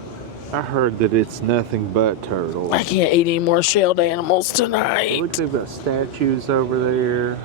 I heard that it's nothing but turtles. I can't eat any more shelled animals tonight. Look at the statues over there.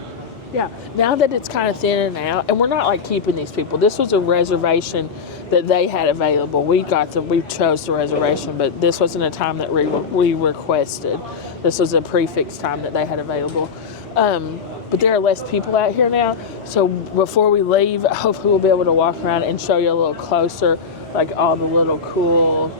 Yeah, now that it's kind of thinning out, and we're not like keeping these people. This was a reservation that they had available. We chose the reservation, but this wasn't a time that we requested. This was a prefixed time that they had available. But there are less people out here now, so before we leave, hopefully we'll be able to walk around and show you a little closer, like all the little cool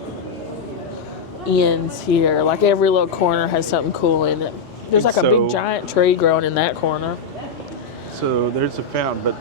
ends here. Like every little corner has something cool in it. There's like a big giant tree growing in that corner. So there's a fountain, but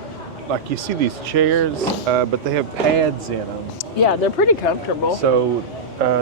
like you see these chairs, but they have pads in them. Yeah, they're pretty comfortable. So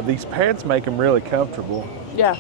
these pads make them really comfortable. Yeah.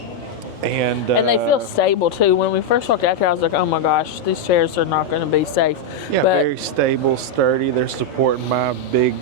And they feel stable too. When we first walked out there, I was like, oh my gosh, these chairs are not going to be safe. Yeah, but very stable, sturdy. They're supporting my big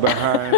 behind.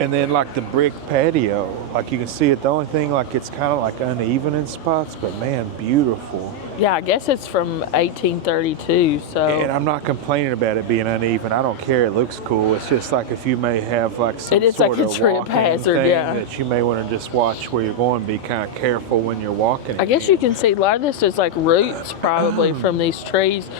And then like the brick patio, like you can see it. The only thing, like it's kind of like uneven in spots, but man, beautiful. Yeah, I guess it's from 1832. So. And I'm not complaining about it being uneven. I don't care. It looks cool. It's just like if you may have like some sort of walking hazard, thing yeah, that you may want to just watch where you're going. Be kind of careful when you're walking. I guess you can see a lot of this is like roots probably from these trees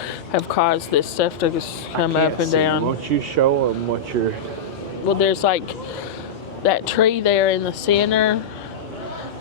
have caused this stuff to just come up and down. Won't you show them what you're? Well, there's like that tree there in the center,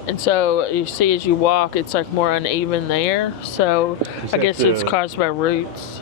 and so you see as you walk, it's like more uneven there. So I guess it's caused by roots.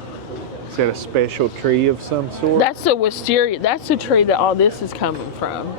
Is that a special tree of some sort? That's the wisteria. That's the tree that all this is coming from.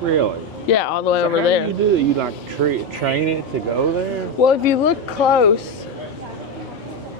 Really? Yeah, all the way over there. How do you do it? You like train it to go there? Well, if you look close,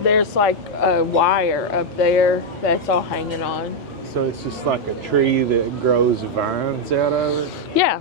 there's like a wire up there that's all hanging on. So it's just like a tree that grows vines out of it? Yeah.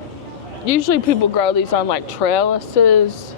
Usually people grow these on like trellises.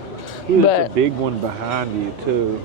There's But- a big one behind you too.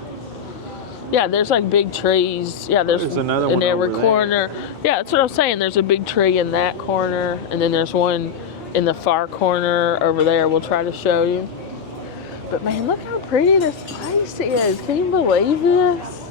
Yeah, there's like big trees. Yeah, there's another in one every over there. corner. Yeah, that's what I'm saying. There's a big tree in that corner, and then there's one in the far corner over there. We'll try to show you. But man, look how pretty this place is. Can you believe this?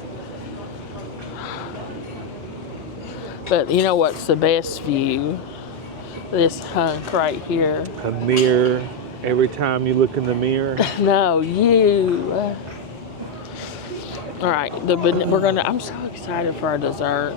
But you know what's the best view? This hunk right here. A mirror. Every time you look in the mirror. No, you. All right, I'm so excited for our dessert.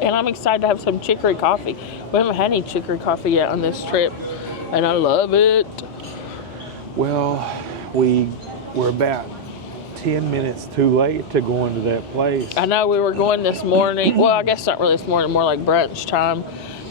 And I'm excited to have some chicory coffee. We haven't had any chicory coffee yet on this trip, and I love it. Well, we're about 10 minutes too late to go into that place. I know we were going this morning. Well, I guess not really this morning, more like brunch time.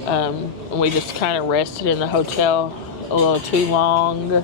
And we just kind of rested in the hotel a little too long.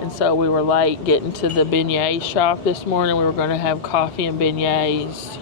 And so we were late getting to the beignet shop this morning. We were going to have coffee and beignets.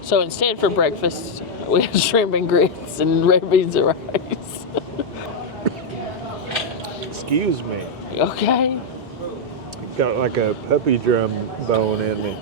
So instead for breakfast, we had shrimp and grits and red beans and rice. Excuse me. Okay. Got like a puppy drum bone in me.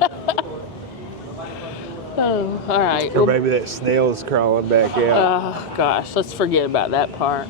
Oh, all right. Or maybe that snail's crawling back out. Oh, gosh. Let's forget about that part.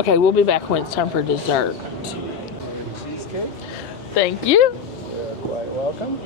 Okay, we'll be back when it's time for dessert. Cheesecake. Thank you. You're quite welcome.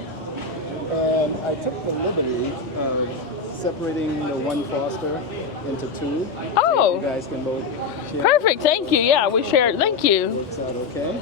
And I took the liberty of separating the one Foster into two. Oh. You guys can both share. Perfect. Thank you. Yeah, we shared. Thank you. Works out okay.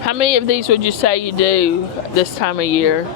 How many of these would you say you do this time of year?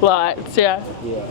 Lots, yeah. Yeah.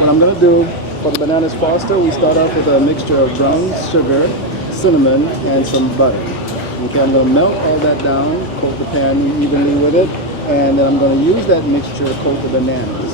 What I'm gonna do for the bananas Foster, we start off with a mixture of brown sugar, cinnamon, and some butter. Okay, I'm gonna melt all that down, coat the pan evenly with it, and then I'm gonna use that mixture to coat the bananas.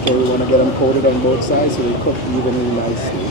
Okay, we wanna get them coated on both sides so they cook evenly nicely.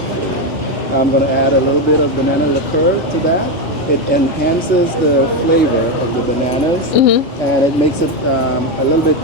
I'm gonna add a little bit of banana liqueur to that. It enhances the flavor of the bananas, and it makes it a little bit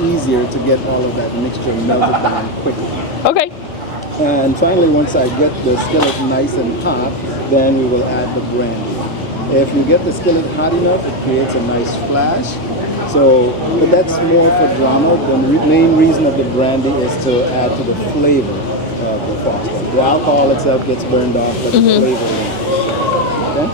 easier to get all of that mixture melted down quickly. Okay. And finally, once I get the skillet nice and hot, then we will add the brandy. If you get the skillet hot enough, it creates a nice splash. So, but that's more for drama. The main reason of the brandy is to add to the flavor of the Foster. The alcohol itself gets burned off, but the flavor won't. Okay?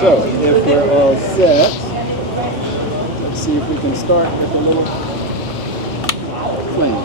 So, if we're all set, let's see if we can start with a little flame.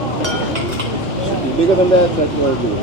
Should be bigger than that, that will do.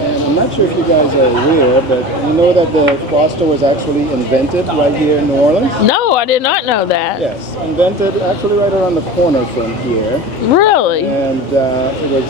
And I'm not sure if you guys are aware, but you know that the Foster was actually invented right here in New Orleans? No, I did not know that. Yes, invented actually right around the corner from here. Really? And it was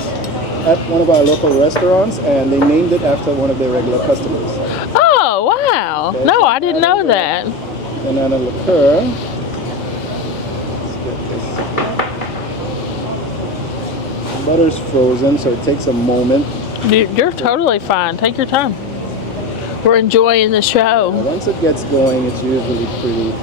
at one of our local restaurants, and they named it after one of their regular customers. Oh, wow. Okay. No, I didn't know that. Banana liqueur. Let's get this. Butter's frozen, so it takes a moment. You're totally fine. Take your time. We're enjoying the show. Once it gets going, it's usually pretty good.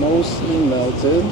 Mostly melted.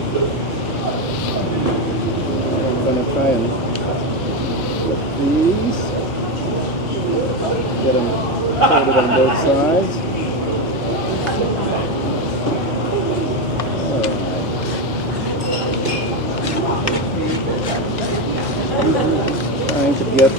I'm gonna try and flip these. Get them coated on both sides. Trying to get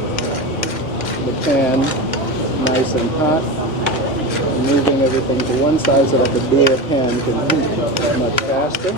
the pan nice and hot. Moving everything to one side so that the bare pan can heat much faster.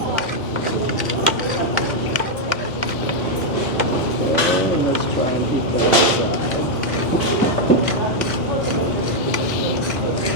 Okay, and let's try and heat the other side.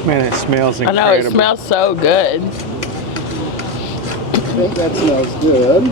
Man, it smells I incredible. know, it smells so good. I think that smells good.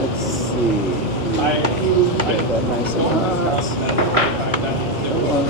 Let's see. Get that nice and hot. Come on.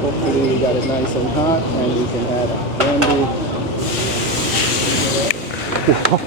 Hopefully we got it nice and hot, and we can add brandy.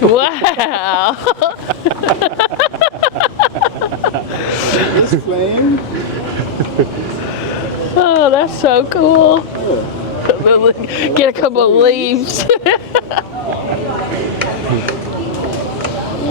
Wow. This flame. Oh, that's so cool. Yeah. Get a couple of leaves.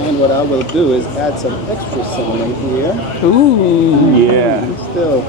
And what I will do is add some extra cinnamon here. Ooh. Yeah. Still,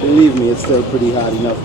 believe me, it's still pretty hot enough.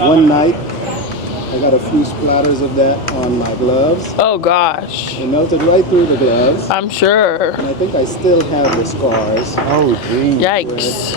One night, I got a few splatters of that on my gloves. Oh gosh. It melted right through the gloves. I'm sure. And I think I still have the scars. Oh, geez. Yikes.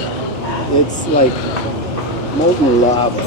It's like molten lava.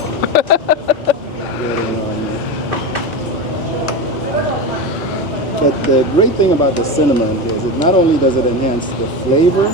Getting on me. But the great thing about the cinnamon is it not only does it enhance the flavor,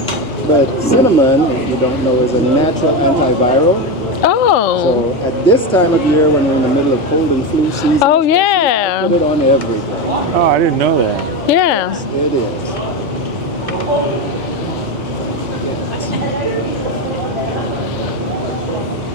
but cinnamon, if you don't know, is a natural antiviral. Oh. So at this time of year when we're in the middle of cold and flu season, Oh put yeah. it on everything. Oh, I didn't know that. Yeah. It is.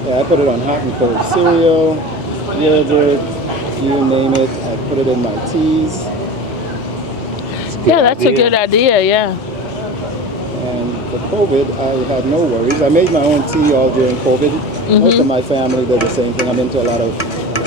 Yeah, I put it on hot and cold cereal, yogurt, you name it. I put it in my teas. Yeah, that's a good idea. Yeah. And for COVID, I had no worries. I made my own tea all during COVID. Most of my family did the same thing. I'm into a lot of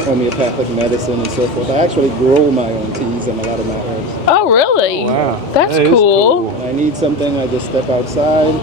homeopathic medicine and so forth. I actually grow my own teas and a lot of my herbs. Oh really? Wow. That's That is cool. When I need something, I just step outside.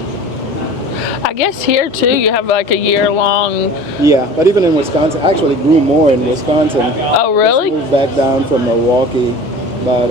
I guess here too you have like a year-long. Yeah, but even in Wisconsin, I actually grew more in Wisconsin. Oh really? Moved back down from Milwaukee, but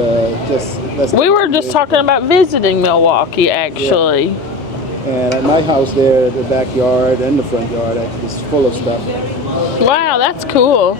that's We were just talking about visiting Milwaukee actually. And at my house there, the backyard and the front yard is full of stuff. Wow, that's cool.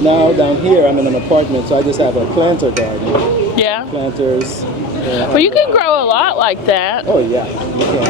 Now down here, I'm in an apartment, so I just have a planter garden. Yeah. Planters. Well, you can grow a lot like that. Oh yeah, you can.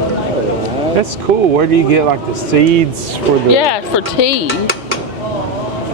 Alright. That's cool. Where do you get like the seeds for the? Yeah, for tea.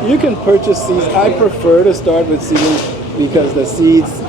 You can purchase seeds. I prefer to start with seeds because the seeds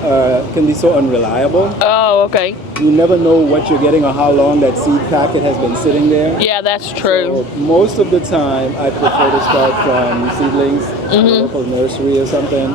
can be so unreliable. Oh, okay. You never know what you're getting or how long that seed packet has been sitting there. Yeah, that's true. So most of the time, I prefer to start from seedlings, a local nursery or something.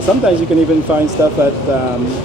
Sometimes you can even find stuff at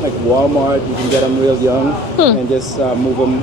like Walmart. You can get them real young and just move them,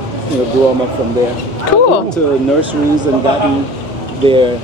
grow them up from there. Cool. I've gone to nurseries and gotten their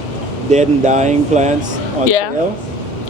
dead and dying plants on sale.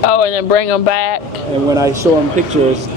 Oh, and then bring them back. And when I show them pictures,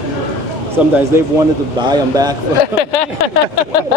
sometimes they've wanted to buy them back. Wait a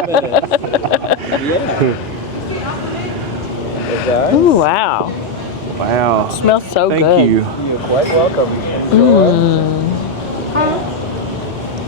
minute. Yeah. Ooh, wow. Wow. Smells so good. Thank you. You're quite welcome.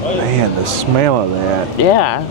Man, the smell of that. Yeah.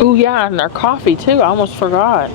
Ooh, yeah, and their coffee too. I almost forgot.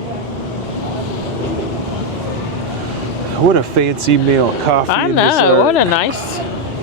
What a fancy meal. Coffee I and know. dessert. What a nice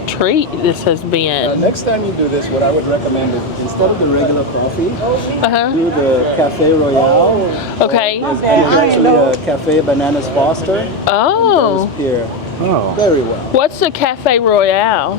treat this has been. Next time you do this, what I would recommend is instead of the regular coffee, Uh-huh. do the Cafe Royale. Okay. It's actually a Cafe Bananas Foster. Oh. Goes here Oh. very well. What's the Cafe Royale?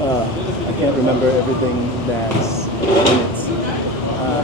I can't remember everything that's in it.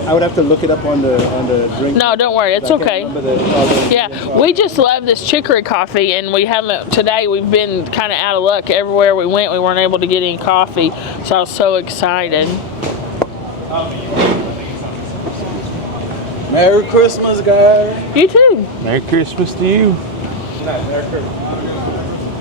I would have to look it up on the drink. No, don't worry. It's I can't okay. remember all the Yeah, we just love this chicory coffee, and we haven't, today we've been kind of out of luck. Everywhere we went, we weren't able to get any coffee, so I was so excited. Merry Christmas, guys. You too. Merry Christmas to you. Merry Christmas.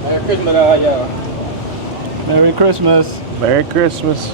Merry Christmas, yeah. Merry Christmas. Merry Christmas.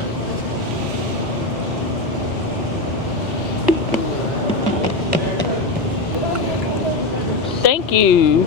Thank you.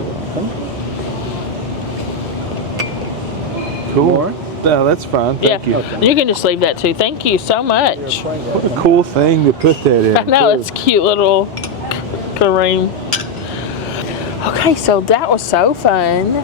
Cool. No, that's fine. Thank you. You can just leave that too. Thank you so much. What a cool thing to put that in. I know, too. it's cute little Kareem. Okay, so that was so fun.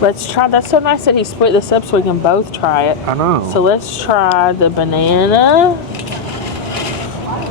Let's try, that's so nice that he split this up so we can both try it. I know. So let's try the banana.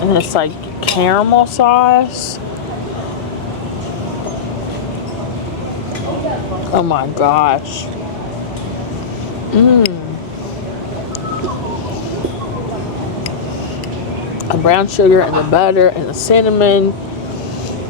And it's like caramel sauce. Oh my gosh. The brown sugar and the butter and the cinnamon.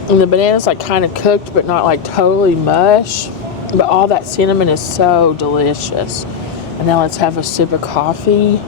And the banana's like kind of cooked, but not like totally mush. But all that cinnamon is so delicious. And now let's have a sip of coffee.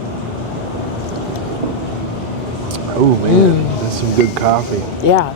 Oh man, that's some good coffee. Yeah.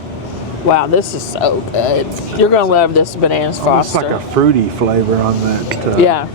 Wow, this is so good. You're gonna love this bananas It's Foster. like a fruity flavor on that. Yeah,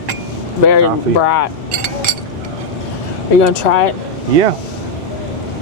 very coffee. bright. Are you gonna try it? Yeah.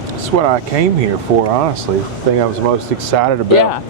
That's what I came here for, honestly. The thing I was most excited about. Yeah.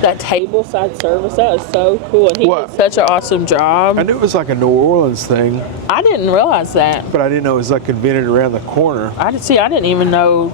That tableside service, that was so cool. And he What? did such an awesome job. I knew it was like a New Orleans thing, I didn't realize that. but I didn't know it was like invented around the corner. I didn't even know.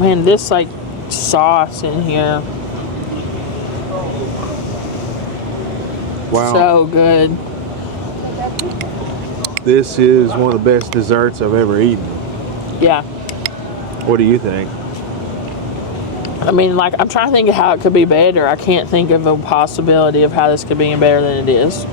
Man, this like sauce in here, Wow. so good. This is one of the best desserts I've ever eaten. Yeah. What do you think? I mean, like, I'm trying to think of how it could be better. I can't think of a possibility of how this could be better than it is.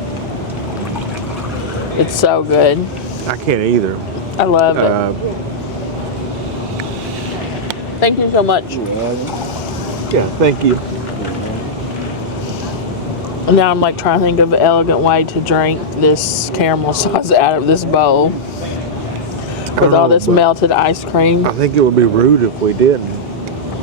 It's so good. I can't either. I love it. Thank you so much. Yeah, thank you. Now I'm like trying to think of an elegant way to drink this caramel sauce out of this bowl with all this melted ice cream. I think it would be rude if we didn't.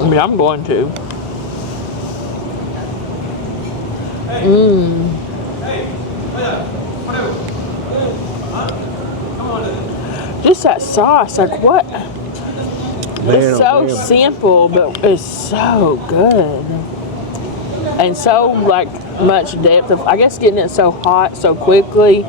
I mean, I'm going to. Just that sauce, like what? It's so simple, but it's so good. And so like much depth of, I guess getting it so hot so quickly.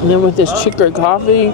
And then with this chicory coffee.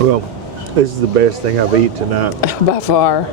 Well, this is the best thing I've eaten tonight. By far.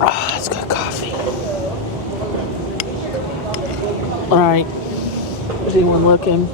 Ah, it's good coffee. All right. Is anyone looking?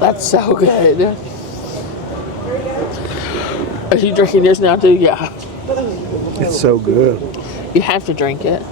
That's so good. Are you drinking yours now too? Yeah. It's so good. You have to drink it.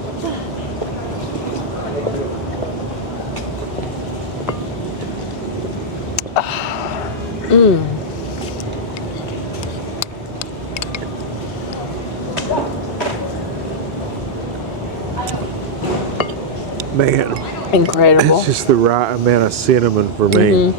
Man, Incredible. it's just the right amount of cinnamon for me.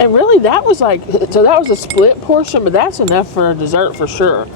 And really, that was like, so that was a split portion, but that's enough for a dessert for sure.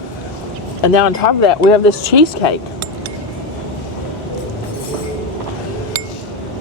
And now on top of that, we have this cheesecake.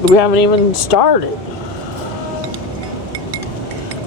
We haven't even started.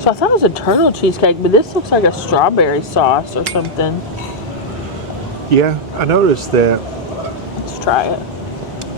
So I thought it was a turtle cheesecake, but this looks like a strawberry sauce or something. Yeah, I noticed that. Let's try it.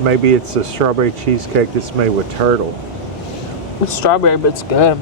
Maybe it's a strawberry cheesecake that's made with turtle. It's strawberry, but it's good.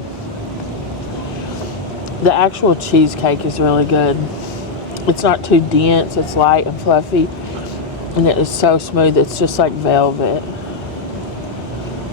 The actual cheesecake is really good. It's not too dense, it's light and fluffy. And it is so smooth, it's just like velvet.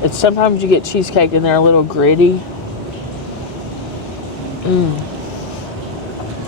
It's sometimes you get cheesecake and they're a little gritty.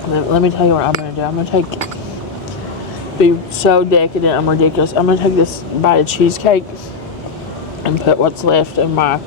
Let me tell you what I'm gonna do. I'm gonna be so decadent, I'm ridiculous. I'm gonna take this bite of cheesecake and put what's left in my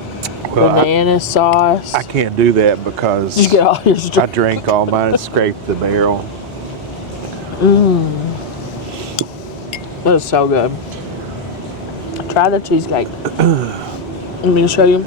banana sauce. I can't do that because You get all your I drank all mine and scraped the barrel. That is so good. Try the cheesecake. Let me show you.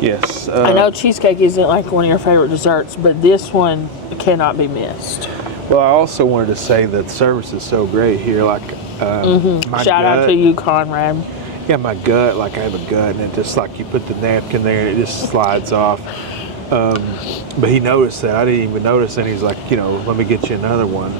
Yes. I know cheesecake isn't like one of your favorite desserts, but this one cannot be missed. Well, I also wanted to say that service is so great here. Like, my Shout out gut- to you, Conrad. Yeah, my gut, like I have a gut, and it just like you put the napkin there and it just slides off. But he noticed that. I didn't even notice, and he's like, let me get you another one.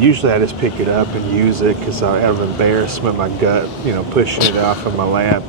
Usually I just pick it up and use it because out of embarrassment, my gut, pushing it off of my lap.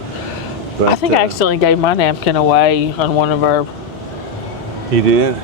But, I think I accidentally gave my napkin away on one of our... You did?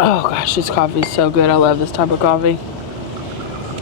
Oh gosh, this coffee is so good. I love this type of coffee.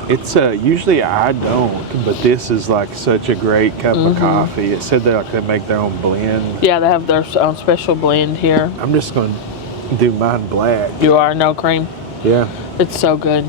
It's usually I don't, but this is like such a great cup of coffee. It said they make their own blend. Yeah, they have their own special blend here. I'm just gonna do mine black. You are no cream. Yeah. It's so good.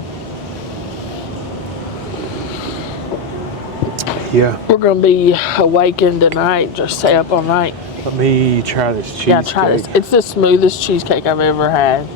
Yeah. We're gonna be awakened tonight. Just stay up all night. Let me try this cheesecake. Yeah, try this. It's the smoothest cheesecake I've ever had.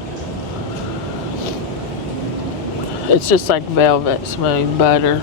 It's just like velvet smooth butter.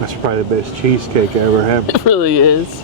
That's probably the best cheesecake I ever had. It really is.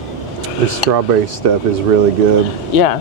The strawberry stuff is really good. Yeah.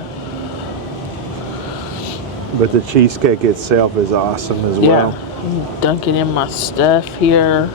But the cheesecake itself is awesome as well. I'm dunking in my stuff here.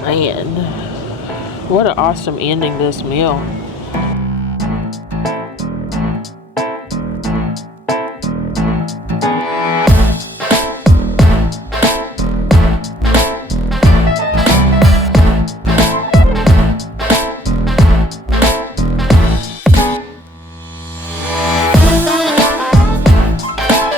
Man, what an awesome ending to this meal.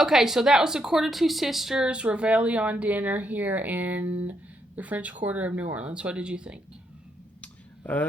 Okay, so that was the Quarter Two Sisters Réveillon dinner here in the French Quarter of New Orleans. What did you think?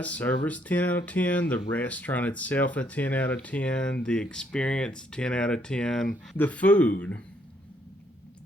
Service 10 out of 10. The restaurant itself a 10 out of 10. The experience 10 out of 10. The food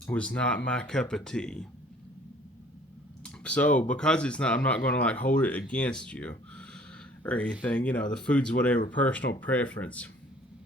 was not my cup of tea. So because it's not, I'm not going to like hold it against you or anything. You know, the food's whatever, personal preference.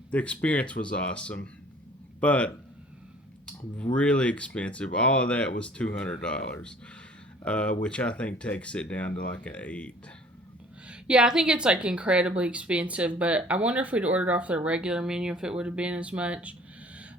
The experience was awesome, but really expensive. All of that was $200, which I think takes it down to like an 8. Yeah, I think it's like incredibly expensive, but I wonder if we'd ordered off their regular menu if it would have been as much.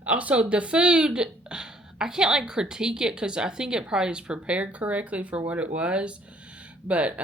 Also, the food, I can't like critique it because I think it probably is prepared correctly for what it was, but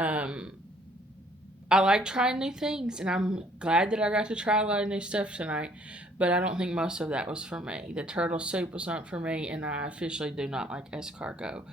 I like trying new things, and I'm glad that I got to try a lot of new stuff tonight. But I don't think most of that was for me. The turtle soup was not for me, and I officially do not like escargot.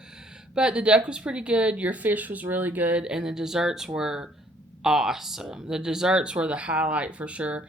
But the duck was pretty good. Your fish was really good, and the desserts were awesome. The desserts were the highlight for sure.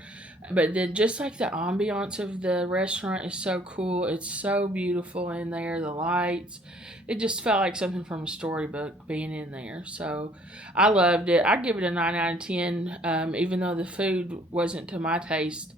But then just like the ambiance of the restaurant is so cool. It's so beautiful in there. The lights. It just felt like something from a storybook being in there. So I loved it. I give it a 9 out of 10. Even though the food wasn't to my taste,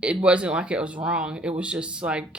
it wasn't like it was wrong. It was just like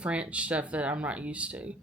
French stuff that I'm not used to.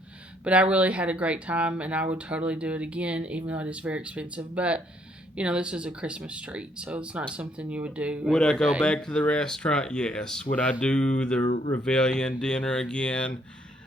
But I really had a great time, and I would totally do it again, even though it is very expensive. But you know, this is a Christmas treat, so it's not something you would do. Would I every go day. back to the restaurant? Yes. Would I do the Réveillon dinner again?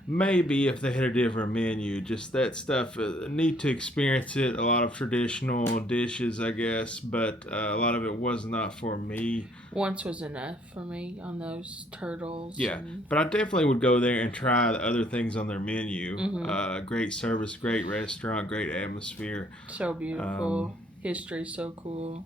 Maybe, if they had a different menu. Just that stuff. Need to experience it. A lot of traditional dishes, I guess, but a lot of it was not for me. Once was enough for me on those turtles. Yeah, and- but I definitely would go there and try the other things on their menu. Mhm. Great service, great restaurant, great atmosphere. So beautiful. History so cool.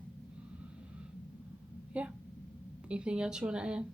Yeah. Anything else you want to add?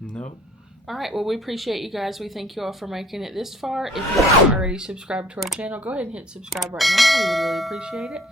Nope. All right. Well, we appreciate you guys. We thank you all for making it this far. If you haven't already subscribed to our channel, go ahead and hit subscribe right now. We would really appreciate it.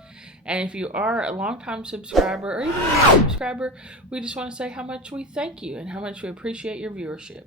And if you are a longtime subscriber or even a new subscriber, we just want to say how much we thank you and how much we appreciate your viewership.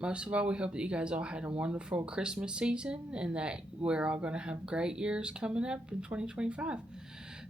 Most of all, we hope that you guys all had a wonderful Christmas season and that we're all going to have great years coming up in 2025.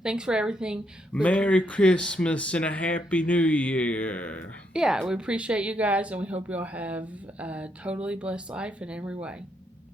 Thanks for everything. Merry Christmas and a Happy New Year. Yeah, we appreciate you guys, and we hope you all have a totally blessed life in every way.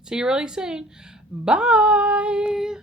See you really soon. Bye.